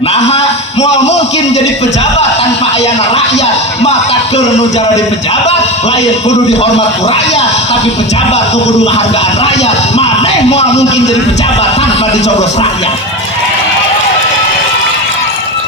nah moal mungkin jadi pejabat tanpa ayana rakyat maka keur nu jara di pejabat lain kudu dihormat ku rakyat tapi pejabat kudu hargaan rakyat maneh moal mungkin jadi pejabat tanpa dicoblos rakyat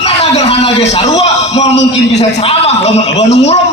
nah gerhana ge sarua moal mungkin bisa ceramah lamun eueuh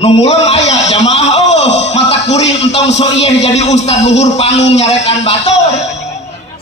nu ngulem aya jamaah mata kuring entong soiyeh jadi ustad luhur panggung nyarekan batur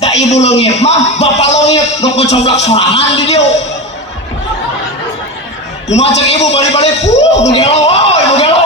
da ibu leungit mah bapak leungit nu coblak sorangan di dieu kumaha cek ibu balik-balik nu gelo nu gelo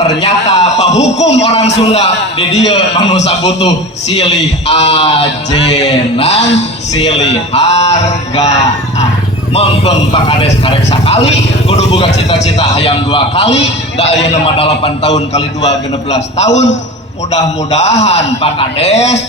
ternyata pahukum orang Sunda di dia manusia butuh silih ajenan silih hargaan mengkeng pakades karek sakali kudu boga cita-cita hayang 2 kali da ayeuna mah 8 tahun kali 2 16 tahun mudah-mudahan Pak Kades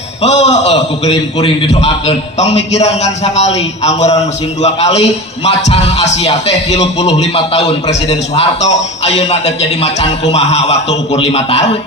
ku kuring didoakeun tong mikiran kan sakali angguran mesin 2 kali macan Asia teh 35 tahun Presiden Soeharto ayeuna dek jadi macan kumaha waktu ukur 5 tahun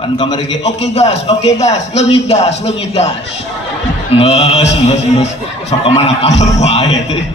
pan kamari ge oke gas leungit gas ngeus sok kemana kalep wae teh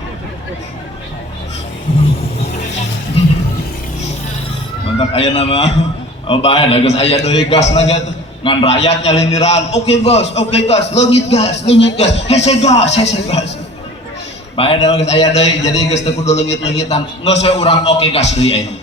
mantak aya nama oh bae da geus aya deui gas na gitu ngan rakyat nyalindiran oke gas leungit gas hese gas bae da geus aya deui jadi geus teu kudu leungit-leungitan geus we urang oke gas deui aya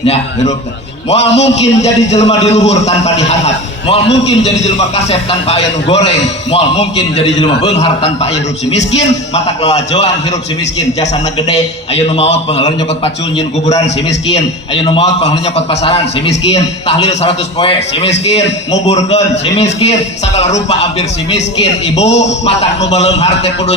nya hirup moal mungkin jadi jelema di luhur tanpa dihanap moal mungkin jadi jelema kasep tanpa aya nu goreng moal mungkin jadi jelema beunghar tanpa aya hirup si miskin mata kelalajoan hirup si miskin jasana gede aya nu maot pangalan nyokot pacul nyin kuburan si miskin aya nu maot pangalan nyokot pasaran si miskin tahlil 100 poe si miskin nguburkeun si miskin sagala rupa hampir si miskin ibu mata nu baleunghar teh kudu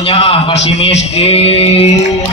nyaah ka si miskin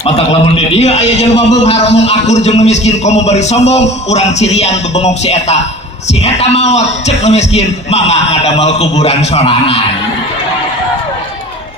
mata lamun di dia aya jelema beunghar mung akur jeung nu miskin komo bari sombong urang cirian bebengok si eta maot cek nu miskin mangga ngadamal kuburan sorangan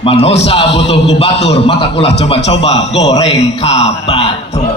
manusia butuh ku batur mata ulah coba-coba goreng ka batur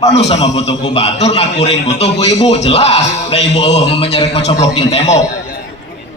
manusia mah butuh ku batur na kuring butuh ku ibu jelas da ibu menyerek macoblok jeung tembok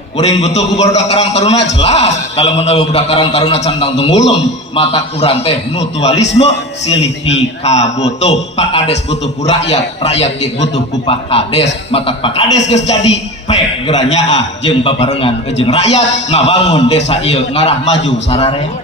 kuring butuh ku budak karang taruna jelas kalau menawa budak karang taruna cantang tungulem mata kurang teh mutualisme silih pika butuh Pak Kades butuh ku rakyat ge butuh ku Pak Kades mata Pak Kades geus jadi pek geranyaah jeung babarengan jeung rakyat ngabangun desa ieu ngarah maju sararea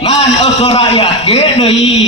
ngan eukeun rakyat ge deui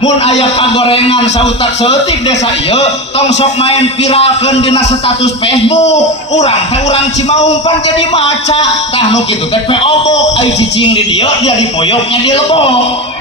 mun aya kagorengan sautak seutik desa ieu tong sok main viralkeun dina status Facebook urang teh urang Cimaung pan jadi maca tah nu kitu teh obok aya cicing di dieu jadi poyoknya di lebok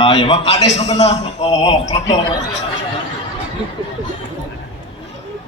tah ya mah Kades nu keunah lebok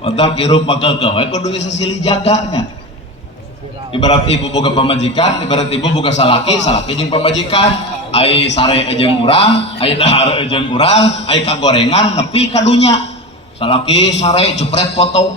otak hirup makeukeuh we kudu bisa silih jaganya ibarat ibu boga pamajikan ibarat ibu boga salaki jeung pamajikan ai sare jeung urang ai dahar jeung urang ai kagorengan nepi ka dunya salaki sare jepret foto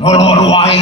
nolor wae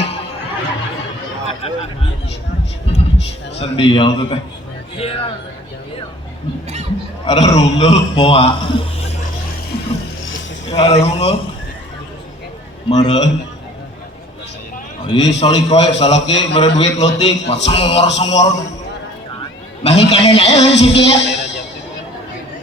sendial tuh teh ada runguh poa ada runguh meureun salikoy salaki mere duit leutik sangor mahikannya nyaeun si kieu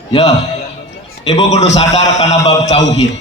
ya ibu kudu sadar kana bab tauhid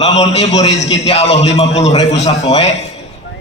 lamun ibu rezeki ti Allah 50.000 sapoe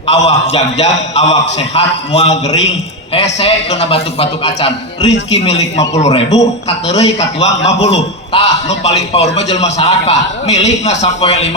awak jagjag awak sehat moal gering hese kena batuk-batuk acan rezeki milik 50.000 kateureuy katuang 50 tah nu paling paur mah jelema saraka milikna sapoe 50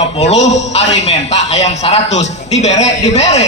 ari menta hayang 100 dibere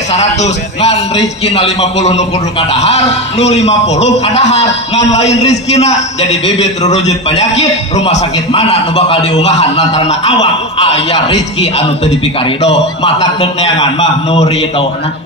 100 ngan rezekina 50 nu kudu kadahar nu 50 kadahar ngan lain rezekina jadi bibit rurujit penyakit rumah sakit mana nu bakal diungahan lantaran awak aya rezeki anu teu dipikarido mata deuk neangan mah nu ridona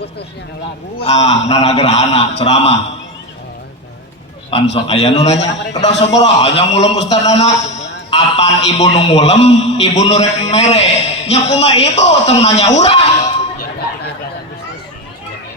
nanagerahana ceramah pan sok aya nu nanya kedah sabaraha hanya ngulem ustad anak apan ibu nu ngulem ibu nu rek mere nya kumaha ibu teu nanya urang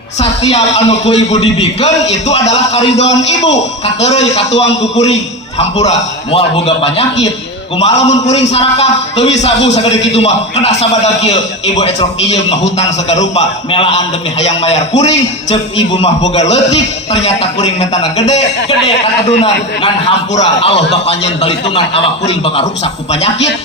setiap anu ku ibu dibikeun itu adalah karidoan ibu kateureuy katuang ku kuring hampura moal boga panyakit kumaha lamun kuring sarakah teu bisa bu sagede kitu mah kada sabada kieu ibu ecrok ieu ngahutang sagarupa melaan demi hayang mayar kuring ceuk ibu mah boga leutik ternyata kuring mentana gede kakadunan ngan hampura Allah bakal nyen balitungan awak kuring bakal rusak ku panyakit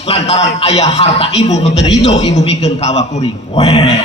lantaran aya harta ibu nu teu ridho ibu mikeun ka awak kuring weh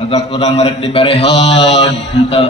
agak kurang ngarek dibereheun henteu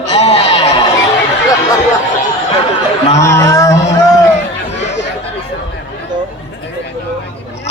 nah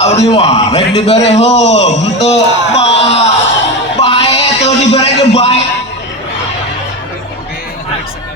abdi mah rek dibere heuh henteu bae teu dibere ge bae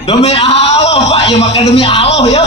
demi Allah Pak ya maka demi Allah ya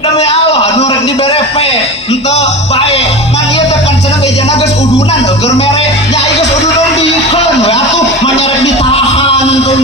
demi Allah anu rek dibere pe henteu bae ngan ieu teh kan cenah bejana geus udunan keur mere nya geus udunan dikeun we atuh mah rek ditahan tuh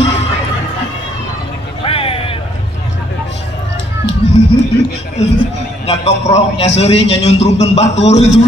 nya koprok nya seuri nya nyuntrungkeun batur itu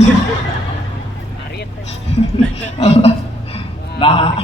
nah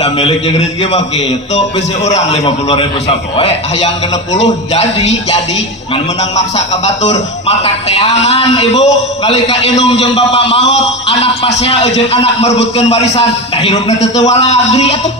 da milik jeung rezeki mah kitu bisi urang 50.000 sapoe hayang 60 jadi ngan menang maksa ka batur mata teangan ibu nalika indung jeung bapak maot anak pasea jeung anak merebutkeun warisan da hirupna teu teu walagri atuh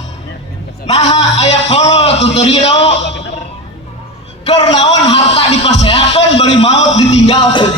naha aya kolot teu teu ridho keur naon harta dipaseakeun bari maot ditinggalkeun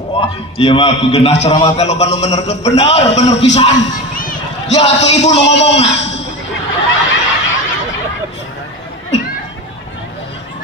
wah ieu mah ku geunah ceramah teh loba nu benerkeun bener pisan ya atuh ibu nu ngomongna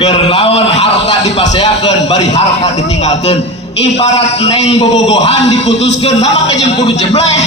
keur naon harta dipaseakeun bari harta ditinggalkeun ibarat neng bobogohan diputuskeun nama jeung kudu jebleh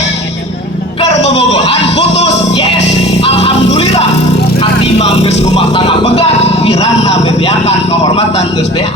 keur bobogohan putus yes alhamdulillah katimang geus rumah tangga pegat pirangna bebeakan kehormatan geus beak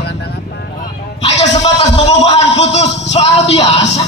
hanya sebatas bobogohan putus soal biasa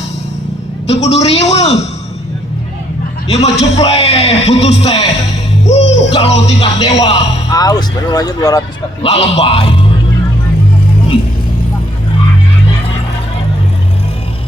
teu kudu riweuh ieu mah jebleh putus teh kalau tingkah dewa aus bener aja 200 kaki lalebay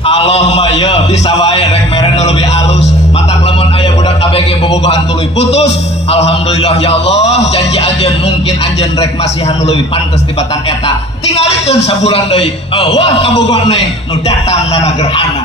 Allah mah ya bisa wae rek mere nu leuwih alus matak lamun aya budak KBG bobogohan tuluy putus alhamdulillah ya Allah janji anjeun mungkin anjeun rek masihan nu leuwih pantes tibatan eta tingalikeun sabulan deui eueuh kabogohan neng nu datang nana gerhana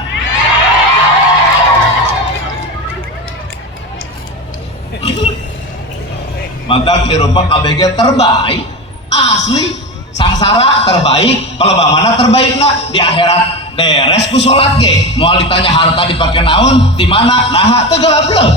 maka kirupa KBG terbaik asli sangsara terbaik pelebamana terbaikna di akhirat beres ku sholat ge moal ditanya harta dipake naon di mana nah teu gablek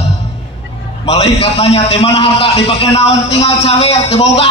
malaikat tanya di mana harta dipake naon tinggal cawe teu boga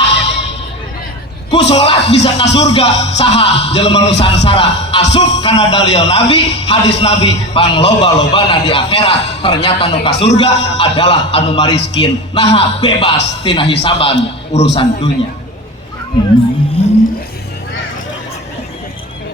ku sholat bisa ka surga saha jelema nu sangsara asup kana dalil nabi hadis nabi pangloba-lobana di akhirat ternyata nu ka surga adalah anu mariskin nah bebas tina hisaban urusan dunia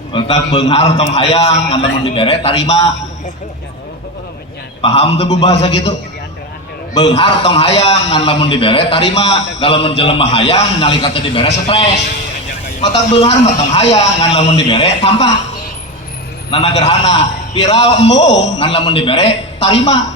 otak beunghar tong hayang ngan lamun dibere tarima paham tuh bu bahasa gitu beunghar tong hayang ngan lamun dibere tarima lamun jelema hayang nalika teu dibere stres otak beunghar mah tong hayang ngan lamun dibere tampak nana gerhana viral embung ngan lamun dibere tarima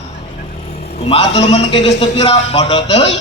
kumaha teu lamun geus teu viral bodoh teuy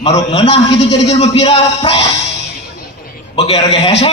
maruk neunah kitu jadi jelema viral pret beger ge hese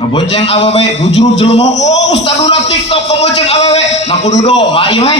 ngebonceng awewe bujur jelema oh ustaduna TikTok ngebonceng awewe na kudu doma ieu mah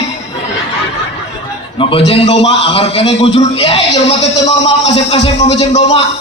ngebonceng doma anger kene bujur jelema teh teu normal kasep-kasep ngebonceng doma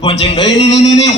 bonceng deui ini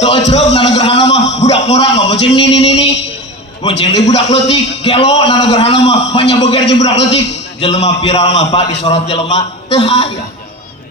teu ecreup na gerhana mah budak ngora ngebonceng ini bonceng deui budak leutik gelo na gerhana mah nya beger jeung budak leutik jelema viral mah Pak disorot jelema teu aya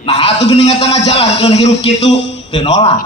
nah atuh geuning tengah jalan keun hirup kitu teu nolak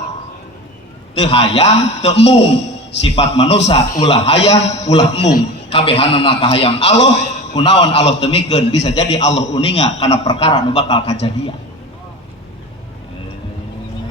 teu hayang teu mung sifat manusia ulah hayang ulah mung kabehanana kahayang Allah kunaon Allah temikeun bisa jadi Allah uninga karena perkara nu bakal kajadian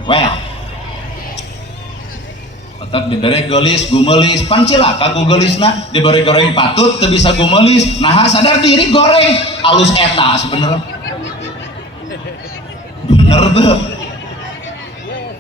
well otak dibere geulis gumelis pan cilaka ku geulisna dibere goreng patut teu bisa gumelis nah sadar diri goreng alus eta sebenarnya bener tuh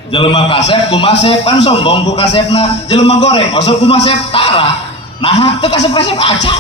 jelema kasep kumasep kan sombong ku kasepna jelema goreng osok kumasep tara nah teu kasep-kasep aja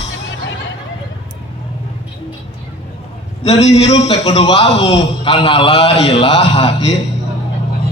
jadi hirup teh kudu wawuh kana la ilaha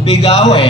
bigawe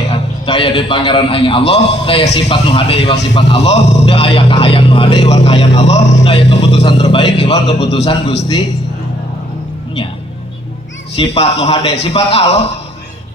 daya di pangeran aing Allah daya sifat nu hade iwal sifat Allah daya kahayang nu hade iwal kahayang Allah daya keputusan terbaik iwal keputusan Gusti nya sifat nu hade sifat Allah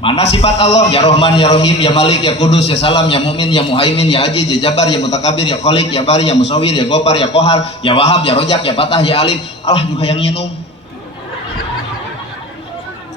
mana sifat Allah ya Rahman ya Rahim ya Malik ya Kudus ya Salam ya Mumin ya Muhaimin ya Aziz ya Jabbar ya Mutakabir ya Khaliq ya Bari ya Musawwir ya Ghaffar ya Qahar ya Wahab ya Rojak ya Fatah ya Alim Allah juga yang nyenum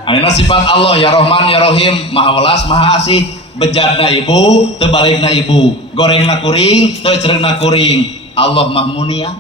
Alina sifat Allah ya Rahman ya Rahim Maha Welas Maha Asih bejatna ibu teu balikna ibu, gorengna kuring teu ceregna kuring. Allah mah munia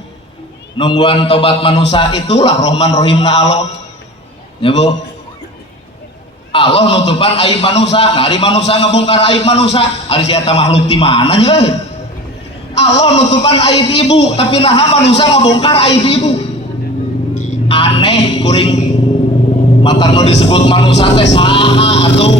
nungguan tobat manusia, itulah Rahman Rahimna Allah ya Bu. Allah nutupan aib manusia, hari manusia ngebongkar aib manusia, hari si eta makhluk di mana nya? Allah nutupan aib ibu, tapi nah manusia ngebongkar aib ibu. Aneh kuring mata nu disebut manusia teh saha atuh,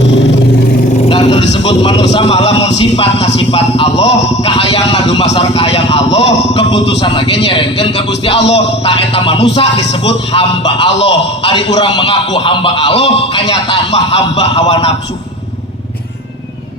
dan nu disebut manusia malah mun sifatna sifat Allah, kahayang ngadu masar kahayang Allah, keputusan lagi nyerenkeun ka Gusti Allah. Ta eta manusia disebut hamba Allah. Ari urang mengaku hamba Allah, kanyataan mah hamba hawa nafsu.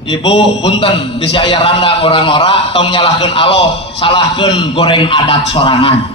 Ibu punten bisi aya randang orang-orang tong nyalahkeun Allah, salahkeun goreng adat sorangan.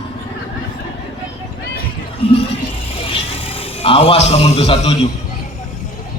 Awas lamun teu satuju.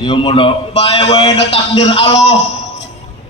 Ieu modo bae we takdir Allah.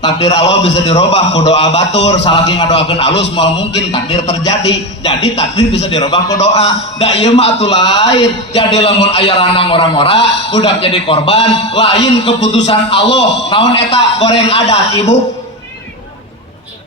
Takdir Allah bisa dirubah ku doa batur, salaki ngadoakeun alus moal mungkin takdir terjadi. Jadi takdir bisa dirubah ku doa. Da ieu mah atuh lain. Jadi lamun aya randang orang-orang budak jadi korban, lain keputusan Allah. Naon eta goreng adat ibu?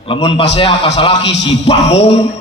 Lamun pasea ka salaki si bagong.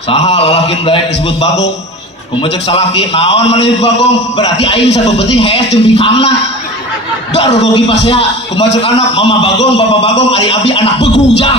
Saha lalaki daek disebut bagong? Kumecek salaki naon meuli bagong, berarti aing sabebeting hees jeung bikangna. Dar bogi pasea kumecek anak mama bagong bapa bagong ari abdi anak begujang.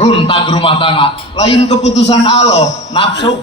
Runtag rumah tangga. Lain keputusan Allah, nafsu.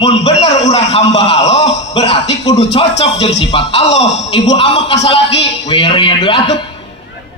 Mun bener urang hamba Allah, berarti kudu cocok jeung sifat Allah. Ibu amek ka salaki, wirid deui atuh.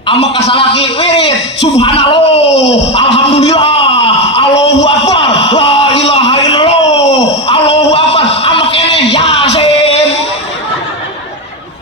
Amek ka salaki, wirid subhanallah, alhamdulillah, Allahu akbar, la ilaha illallah, Allahu akbar, amek keneh yasin.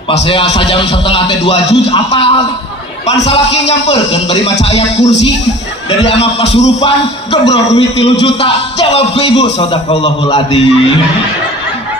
Pas saya sajam setengah teh 2 juz apal. Pan salaki nyamperkeun bari maca ayat kursi dari anak pasurupan gebrok duit 3 juta, jawab ke ibu sadaqallahul adzim.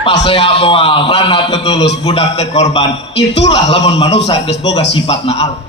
Pas saya moal rana tetulus budak teh korban, itulah lamun manusia geus boga sifatna Allah.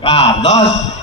Kantos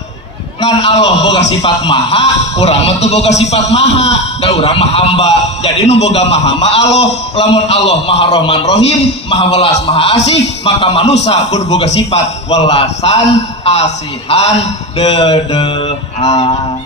ngan Allah boga sifat maha, urang mah teu boga sifat maha, da urang mah hamba. Jadi nu boga maha mah Allah. Lamun Allah maha Rahman Rahim, maha welas maha asih, maka manusia kudu boga sifat welasan, asihan, dedehan.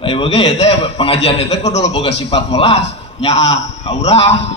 Bae boga teh pengajian itu kudu boga sifat welas, nyaah ka urang.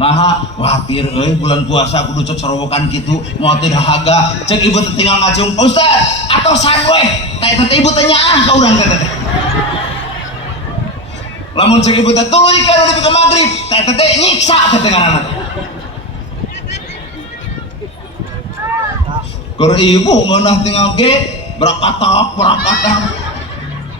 Nah, khawatir bulan puasa kudu cok sorowokan kitu, moal teu dahaga. Cek ibu teh tinggal ngacung, "Ustaz, atosan we." Tah eta ibu teh nyaah ka urang teh. Lamun cek ibu teh tuluy ka nepi ka magrib, tah eta teh nyiksa teh tengaranna. Keur ibu meunah tinggal ge berakatak.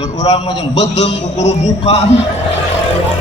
Keur urang mah jeung bedeung kukurubukan.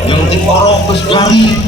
Yang tiporok geus garing.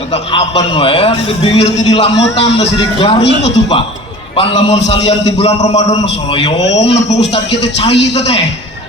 Kata haban we di bibir teh dilamotan da sidik garing atuh Pak. Pan lamun salian ti bulan Ramadan soloyong nempo ustad kieu teh cai teh.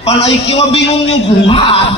Pan ai kieu mah bingung nyuguhan.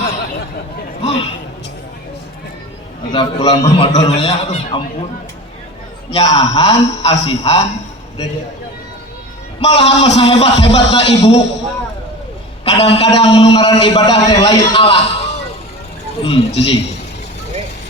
Kata bulan Ramadan nya aduh ampun. Nyaahan, asihan, dede. Malahan masa hebat-hebatna ibu. Kadang-kadang nu ngaran ibadah teh lain alat. Cici.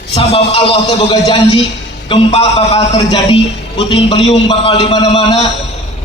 Sabab Allah teh boga janji gempa bakal terjadi, puting beliung bakal di mana-mana,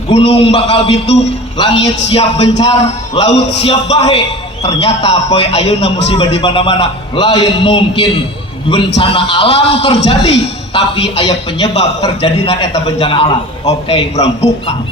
gunung bakal bitu, langit siap bencar, laut siap bahe. Ternyata poe ayeuna musibah di mana-mana. Lain mungkin bencana alam terjadi, tapi aya penyebab terjadina eta bencana alam. Oke, urang buka.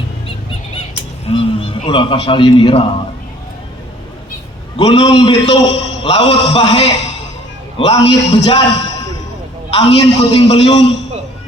Ulah kasalimira. Gunung bitu, laut bahe, langit bejan, angin puting beliung,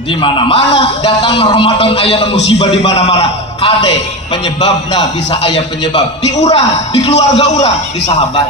di mana-mana datang Ramadan aya musibah di mana-mana. Kade penyebabna bisa aya penyebab di urang, di keluarga urang, di sahabat.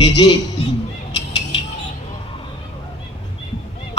Hiji,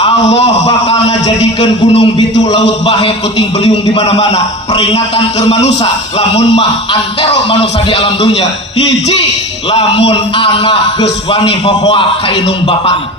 Allah bakal ngajadikeun gunung bitu, laut bahe, puting beliung di mana-mana peringatan ke manusia. Lamun mah antero manusia di alam dunia. Hiji, lamun anak geus wani hohoak ka indung bapana.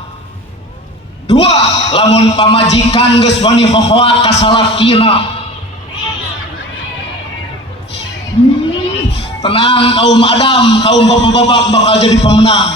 2, lamun pamajikan geus wani hohoak ka salakina. Tenang kaum Adam, kaum bapak-bapak bakal jadi pemenang.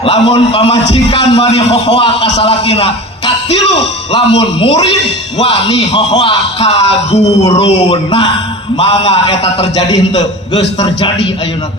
Lamun pamajikan wani hohoak ka salakina, tilu lamun murid wani hohoa ka guruna mangga eta terjadi henteu geus terjadi ayeuna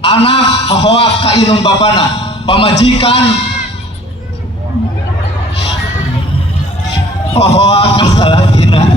anak hohoa ka inung bapana pamajikan hohoa ka salakina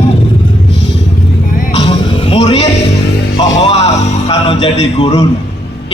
murid hohoa kanu jadi gurun.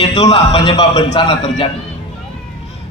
Itulah penyebab bencana terjadi.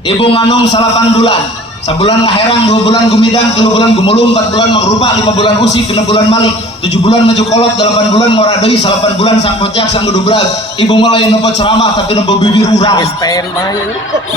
Ibu ngandung 8 bulan, sebulan ngaherang, 2 bulan gumidang, 3 bulan gumulung, 4 bulan mangrupa, 5 bulan usik, 6 bulan malik, 7 bulan maju kolot, 8 bulan ngoradei, 8 bulan sang kocak, sang gudubrag. Ibu mulai nempo ceramah tapi nempo bibir urang.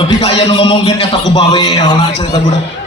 Lebih kaya ngomongin eta ku bawe anak cerita budak.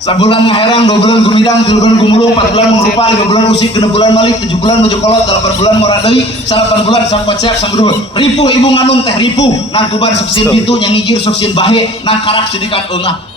Sebulan ngaherang, 2 bulan gumidang, 3 bulan gumulung, 4 bulan mangrupa, 5 bulan usik, 6 bulan malik, 7 bulan maju kolot, 8 bulan ngoradei, 8 bulan sang kocak, sang gudubrag. Ripu ibu ngandung teh ripu, nang kuban suksin pitu, nyangijir suksin bahe, nang karak sedikan eungah.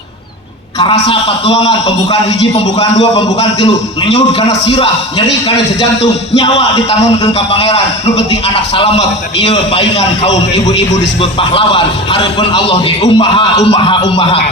Karasa patuangan, pembukaan hiji, pembukaan 2, pembukaan 3, ngenyud karena sirah, nyeri karena jantung, nyawa ditanunkeun ka pangeran, nu penting anak salamet. Ieu paingan kaum ibu-ibu disebut pahlawan. Hareupeun Allah di ummaha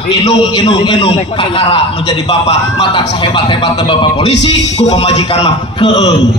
inung kakara nu jadi bapak, matak sahebat-hebat bapak polisi, ku pamajikan mah keung.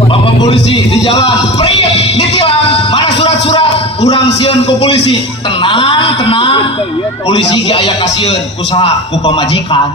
Bapak polisi di jalan, priit ditilang, mana surat-surat, urang sieun ku polisi. Tenang, polisi ge aya kasieun ku saha? Ku pamajikan.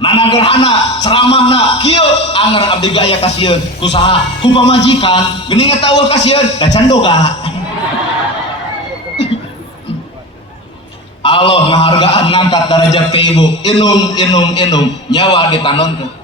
Mana gerhana ceramahna kieu anger abdi ge aya kasieun ku saha? Ku pamajikan. Geuning eta eueuh kasieun da can doga. Allah ngahargaan ngangkat derajat ke ibu. Inung nyawa ditanonkeun.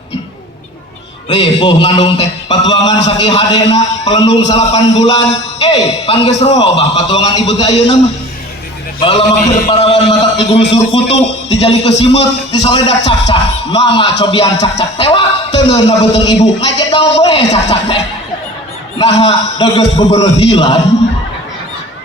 Ripuh ngandung teh patuangan sakit hadena pelendung 8 bulan pan geus robah patuangan ibu teh ayeuna mah bala maker parawan mata digulsur kutu dijali ke simut disoledak cak-cak mangga cobian cak-cak tewak teuneuna beuteung ibu ngajedog we cak-cak teh naha da geus bebeureuh hilang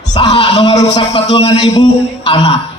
saha nu ngaruksak patuangan ibu anak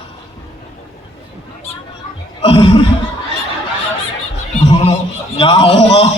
nyaho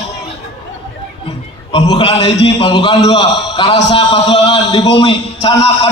pembukaan hiji, pembukaan 2 karasa patuangan di bumi canak ka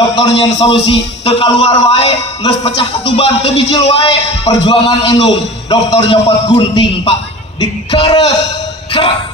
dokter nyen solusi teu kaluar wae geus pecah ketuban teu bicil wae perjuangan indung dokter nyopot gunting pak dikeret krek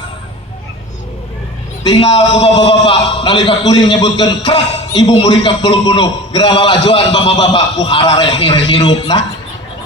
tinggal ku bapak-bapak nalika kuring nyebutkeun krek ibu murikap puluh-puluh geura lalajoan bapak-bapak ku harareh hirupna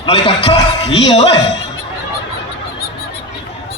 nalika krek ieu we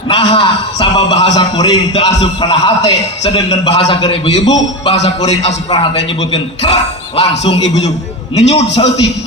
naha sabab bahasa kuring teu asup kana hate sedangkan bahasa keur ibu-ibu bahasa kuring asup kana hate nyebutkeun krek langsung ibu juga ngenyud saeutik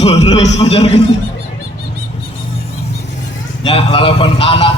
terus pajar gitu nya lalapan ka anak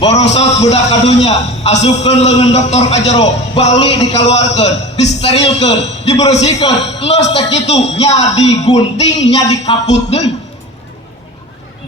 borosot budak kadunya asupkeun leungeun dokter ka jero bali dikaluarkeun disterilkeun dibersihkeun geus teh kitu nya digunting nya dikaput deui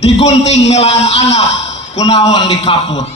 digunting melaan anak kunaon dikaput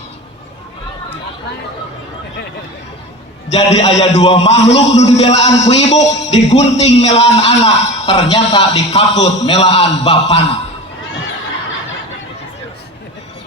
jadi aya 2 makhluk nu dibelaan ku ibu digunting melaan anak ternyata dikaput melaan bapana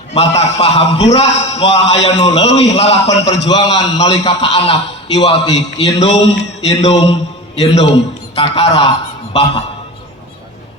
matak paham pura moal aya nu leuwih lalapan perjuangan nalika ka anak iwati indung kakara bapak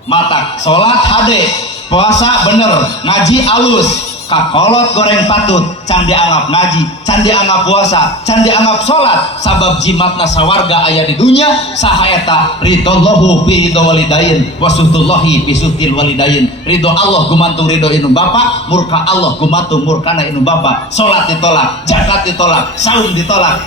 matak salat hade puasa bener ngaji alus kakolot goreng patut can dianggap ngaji can dianggap puasa can dianggap salat sabab jimatna sawarga aya di dunya saha eta ridallahu fi ridho walidain wasuhtullahi fi suhtil walidain ridho Allah gumantung ridho indung bapak murka Allah gumantung murkana indung bapak salat ditolak zakat ditolak saum ditolak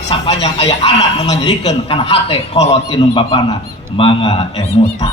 sapanjang aya anak nu nganyerikeun kana hate kolot indung bapana mangga emutan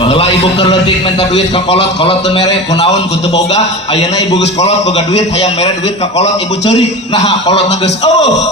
baheula ibu keur leutik minta duit ka kolot teu mere kunaon ku teu boga ayeuna ibu geus kolot boga duit hayang mere duit ka kolot ibu ceurik nah kolotna geus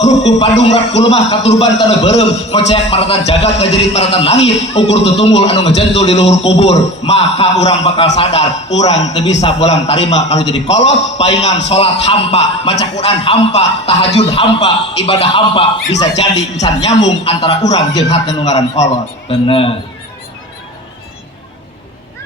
ruku padung rak kulumah katurban tanda beureum ngocek maratan jagat ngajerit maratan langit ukur tutunggul anu ngejentul di luhur kubur maka urang bakal sadar urang teu bisa pulang tarima kalau jadi kolot paingan salat hampa maca Quran hampa tahajud hampa ibadah hampa bisa jadi encan nyambung antara urang jeung hate nu ngaran kolot bener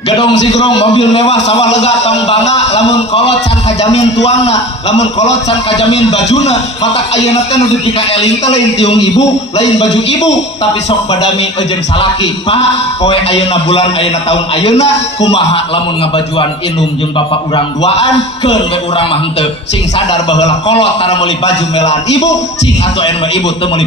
gedong sigrong mobil mewah sawah lega tong bangga lamun kolot can kajamin tuangna lamun kolot can kajamin bajuna matak ayeuna teh nu dipika eling teh lain tiung ibu lain baju ibu tapi sok badami jeung salaki pak poe ayeuna bulan ayeuna taun ayeuna kumaha lamun ngabajuan inum jeung bapak urang duaan keun we urang mah henteu sing sadar baheula kolot tara meuli baju melaan ibu cing atuh anu ibu teu meuli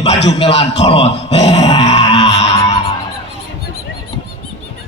baju melaan kolot.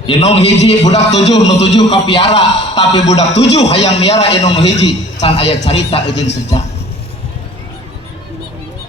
Inung hiji budak 7 nu 7 kapiara tapi budak 7 hayang miara inung hiji can aya carita jeung sejak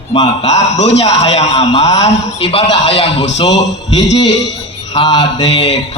maka dunya hayang aman ibadah hayang husuk hiji HDK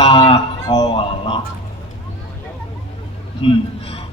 kolot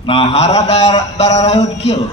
nah harada bararaeud kieu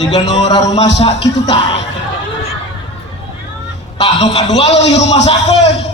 jiga nu rumasa kitu tah nu kadua leuwih rumasakeun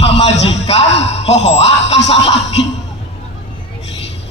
pamajikan hohoa kasalaki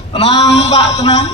tenang pak tenang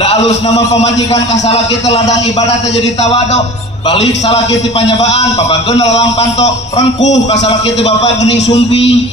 da alus nama pamajikan kasalaki teh ladang ibadah teh jadi tawado balik salaki ti panyabaan papageun lalang pantok rengkuh kasalaki ti bapak geuning sumpi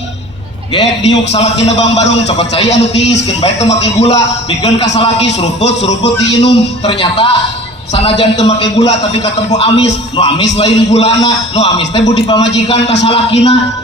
gek diuk salaki nebang barung cokot cai anu tiiskeun bae teu make gula pikeun kasalaki suruput diinum ternyata sanajan teu make gula tapi katempo amis nu amis lain gulana nu amis teh budi pamajikan ka salakina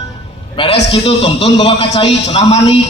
beres kitu tungtun bawa ka cai cenah mani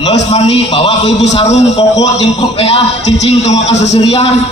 geus mani bawa ku ibu sarung koko jeung kopiah cicing teu ka seserian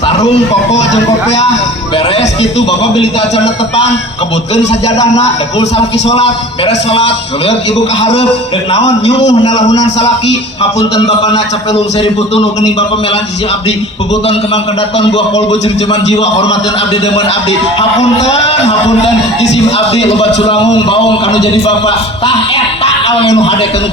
sarung koko jeung kopiah beres kitu bapak beli acan tepan kebutkeun sajadahna dekul salaki salat beres salat geuleuk ibu ka hareup deuk naon nyuuh nalahunan salaki hapunten bapana capelung 1000 tunu geuning bapak melan jijing abdi puguton kemang kedaton buah kolbu circeman jiwa hormateun abdi demen abdi hapunten izin abdi loba culangung baong kanu jadi bapak tah eta awe nu hadekeun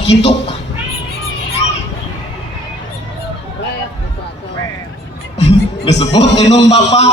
kitu disebut inum bapak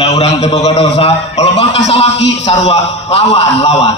da urang teh boga dosa kalau bakal salaki sarua lawan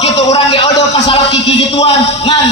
gitu urang ge odo ka salaki gigituan ngan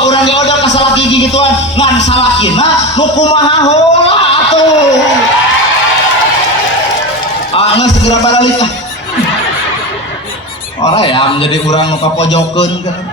urang ge odo ka salaki gigituan ngan salakina nu kumaha heula atuh geus segera balik ora ya menjadi urang nu kapojokeun kan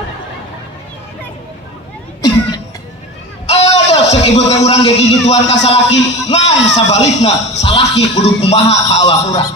cek ibu teh urang ge gigituan ka salaki ngan sabalikna salaki kudu kumaha ka awak urang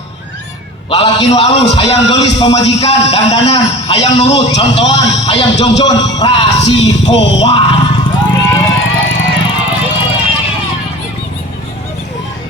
lalaki nu alus hayang geulis pamajikan dandanan hayang nurut contohan hayang jongjon rasikoan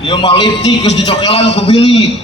ieu mah liptik geus dicokelan ku bili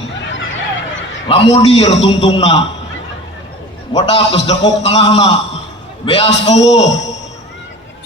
lamudir tungtungna wadah geus dekok tengahna beas eueuh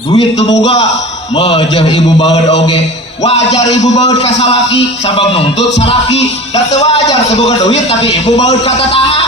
duit teu boga meujeul ibu baeud oge wajar ibu baeud ka salaki sabab nuntut salaki da teu wajar teu boga duit tapi ibu baeud ka tetangga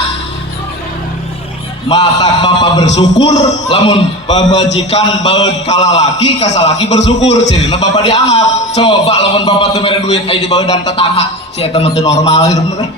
matak bapak bersyukur lamun pamajikan baeud ka lalaki ka salaki bersyukur cirina bapak dianggap coba lamun bapak teu mere duit aya di baeudan tetangga si eta mah teu normal hidupna teh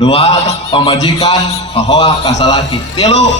dua pamajikan hohoa ka salaki tilu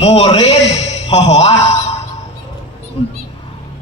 murid hohoa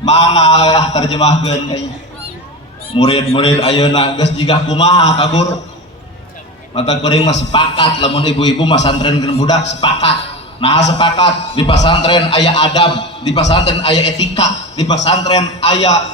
mangga terjemahkeun murid-murid ayeuna geus jiga kumaha ka guru mata kuring mah sepakat lamun ibu-ibu mah santrenkeun budak sepakat nah sepakat di pesantren aya adab di pesantren aya etika di pesantren aya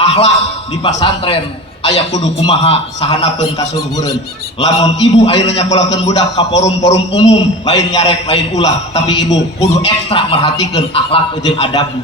akhlak di pesantren aya kudu kumaha sahanapeun kasuluhureun lamun ibu ayeuna nyakolakeun budak ka forum-forum umum lain nyarek lain ulah tapi ibu kudu ekstra merhatikeun akhlak jeung adabna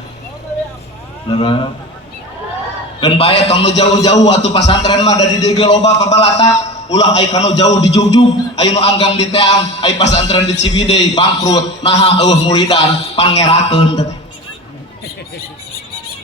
keun bae tong nu jauh-jauh atuh pesantren mah da di dieu loba pabalata ulah aya kanu jauh di Jugjug aya nu anggang di Teang aya pesantren di Ciwidey bangkrut naha eueuh muridan pan ngerakeun teh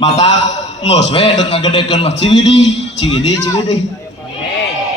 mata ngos we deuk ngagedekeun mah Ciwidey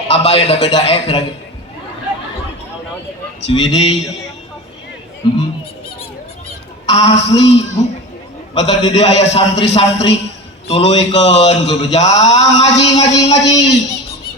abaya da beda pirang Ciwidey asli bu mata di dieu aya santri-santri tuluikeun kudu jang ngaji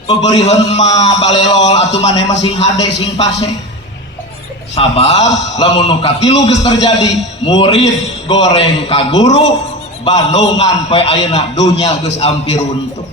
peberiheun mah balelol atuh maneh mah sing hade sing pase sabab lamun nu katilu geus terjadi murid goreng ka guru Bandungan poe ayeuna dunya geus ampir runtuh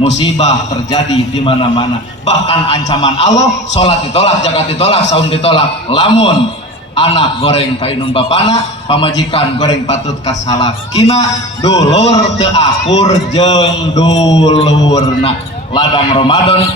musibah terjadi di mana-mana. Bahkan ancaman Allah, salat ditolak, zakat ditolak, saum ditolak. Lamun anak goreng ka inung bapana, pamajikan goreng patut kasalakina, dulur teu akur jeung dulurna. Ladang Ramadan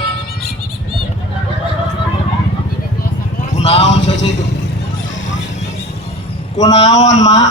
kunaon saja itu? Kunaon mak?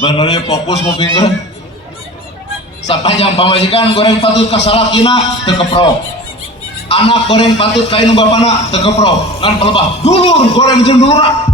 Benernya fokus mau pinggir. Sapanjang pamajikan goreng patut kasalakina teu keprok. Anak goreng patut ka inung bapana teu keprok. Ngan pelebah dulur goreng jeung dulurna.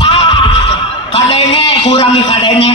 Kadenge kurangi kadenge.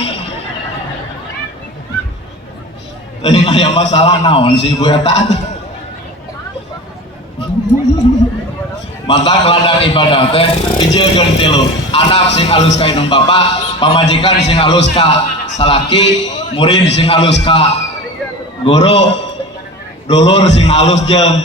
Tadi aya masalah naon si ibu eta. Mata ladang ibadah teh hijieun tilu. Anak sing alus ka inung bapa, pamajikan sing alus ka salaki, murid sing alus ka guru, dulur sing alus jeung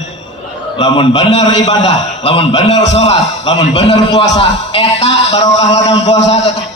lamun bener ibadah, lamun bener salat, lamun bener puasa, eta barokah ladang puasa teh.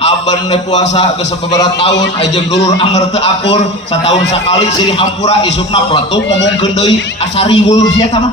Aban puasa ke sababaraha tahun ajeng dulur anger teu akur, satahun sakali silih hampura isukna peletuk ngomongkeun deui asa riweuh sia eta mah.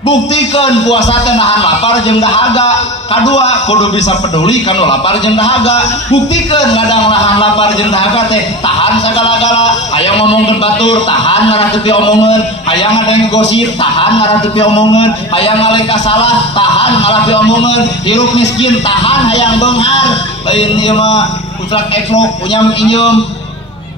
Buktikeun puasa teh nahan lapar jeung dahaga. Kadua kudu bisa peduli kanu lapar jeung dahaga. Buktikeun ngadang nahan lapar jeung dahaga teh tahan sagala-gala. Hayang ngomongkeun batur tahan ngarantepi omongeun, hayang ngadenge gosip tahan ngarantepi omongeun, hayang ngaleka salah tahan ngalapi omongeun, hirup miskin tahan hayang beunghar. Lain ieu mah pucrak eksrok punyam inyeum.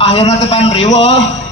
Akhirna teh pan riweuh.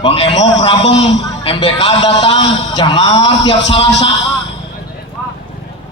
Bang Emo rabeng, MBK datang, jangan tiap Salasa.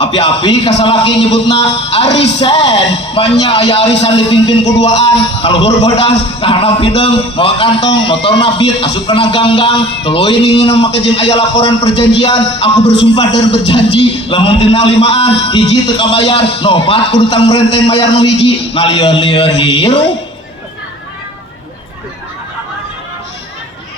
Api-api kasalaki nyebutna arisan, banyak aya arisan dipimpin kuduaan. Kaluhur bedas, kahana pideng, mawa kantong, motorna beat, asup kana ganggang. Tuluy ningina make jeung aya laporan perjanjian. Aku bersumpah dan berjanji, lamun teu nalimaan, hiji teu kabayar, nopat kudu tanggung renteng bayar nu hiji. Ngalieur-lieur hirup.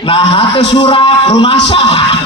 Nah teh surak rumah sah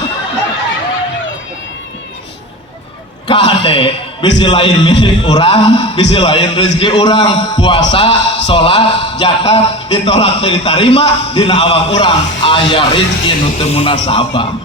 kade bisi lain milik orang, bisi lain rezeki orang. Puasa, sholat, zakat ditolak teu ditarima dina awak orang. Aya rezeki nu teu munasabah.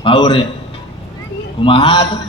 Paur ya kumaha tuh?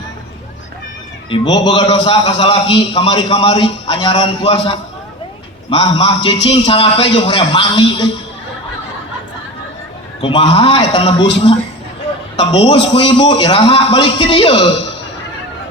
Ibu boga dosa kasalaki kamari-kamari anyaran puasa. Mah cicing carape jeung hoream mani deui. Kumaha eta nebusna? Tebus ku ibu iraha balik ti dieu.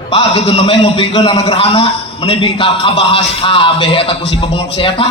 Pak kitu nemeh ngupingkeun anak gerhana menibing kabahas kabeh eta ku si pebungok si eta.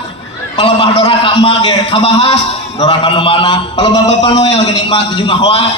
Palebah dora ka emak ge kabahas, dora ka nu mana? Palebah Bapak Noel geuning mah jeung ngahwa.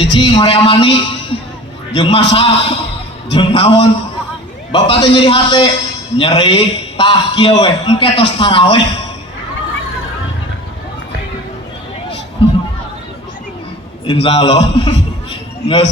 Cicing hoream mani jeung masak jeung naon. Bapak teh nyeri hate, nyeri tah kieu we engke tos taraweh. Insya Allah nges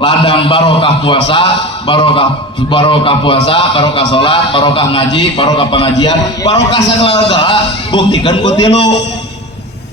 ladang barokah puasa, barokah puasa, barokah sholat, barokah ngaji, barokah pengajian, barokah segala-gala. Buktikan ku tilu.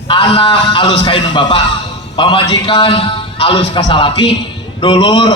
Anak alus ka inung bapak, pamajikan alus ka salaki, dulur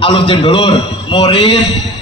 alus jeung dulur, murid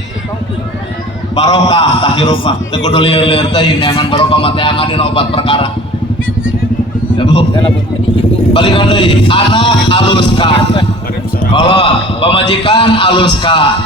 barokah tah hirup mah teu kudu lieur-lieur teh neangan barokah mah teh angan dina obat perkara. Ya Bu. Balikan deui, anak alus ka. Kalau pamajikan alus ka.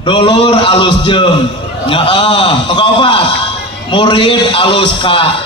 Dulur alus jeung. Heeh, obat. Murid alus ka.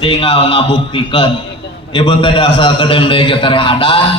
Tinggal ngabuktikeun. Ibu teh dasar kedeung deui ge tereh ada.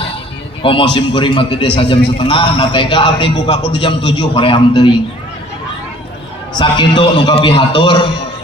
Komosim kuring mah teh desa jam 1:30, na tega abdi buka kudu jam 7 hoream teuing. Sakitu nu kapihatur.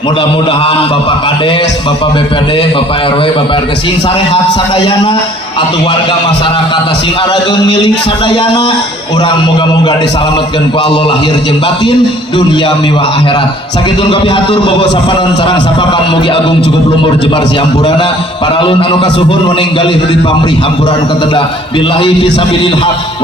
Mudah-mudahan Bapak Kades, Bapak BPD, Bapak RW, Bapak RT sing sarehat sadayana, atuh warga masyarakat sing arageun milik sadayana, urang moga-moga disalametkeun ku Allah lahir jeung batin, dunia miwah akhirat. Sakitu kapihatur bobo saparan sareng sapakan mugi agung cukup lumur jebar siampurana, paralun anu kasuhun meninggali di pamrih hampuran kateda. Billahi fisabilil haq.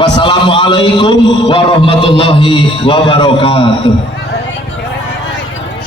Wassalamualaikum warahmatullahi wabarakatuh.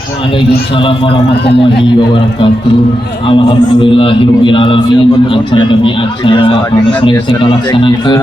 Waalaikumsalam warahmatullahi wabarakatuh. Alhamdulillahirabbil alamin. Acara demi acara panos rek kalaksanakeun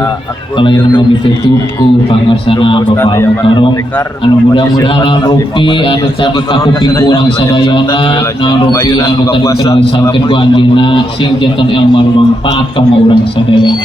kalayan anu ditutup ku pangarsana Bapak Mukarrom. Anu mudah-mudahan rupi anu tadi kakuping urang sadayana, rupi anu tadi kerasakeun ku anjeunna sing janten ilmu manfaat ka urang sadayana.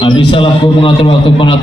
Abdi salaku mengatur waktu penata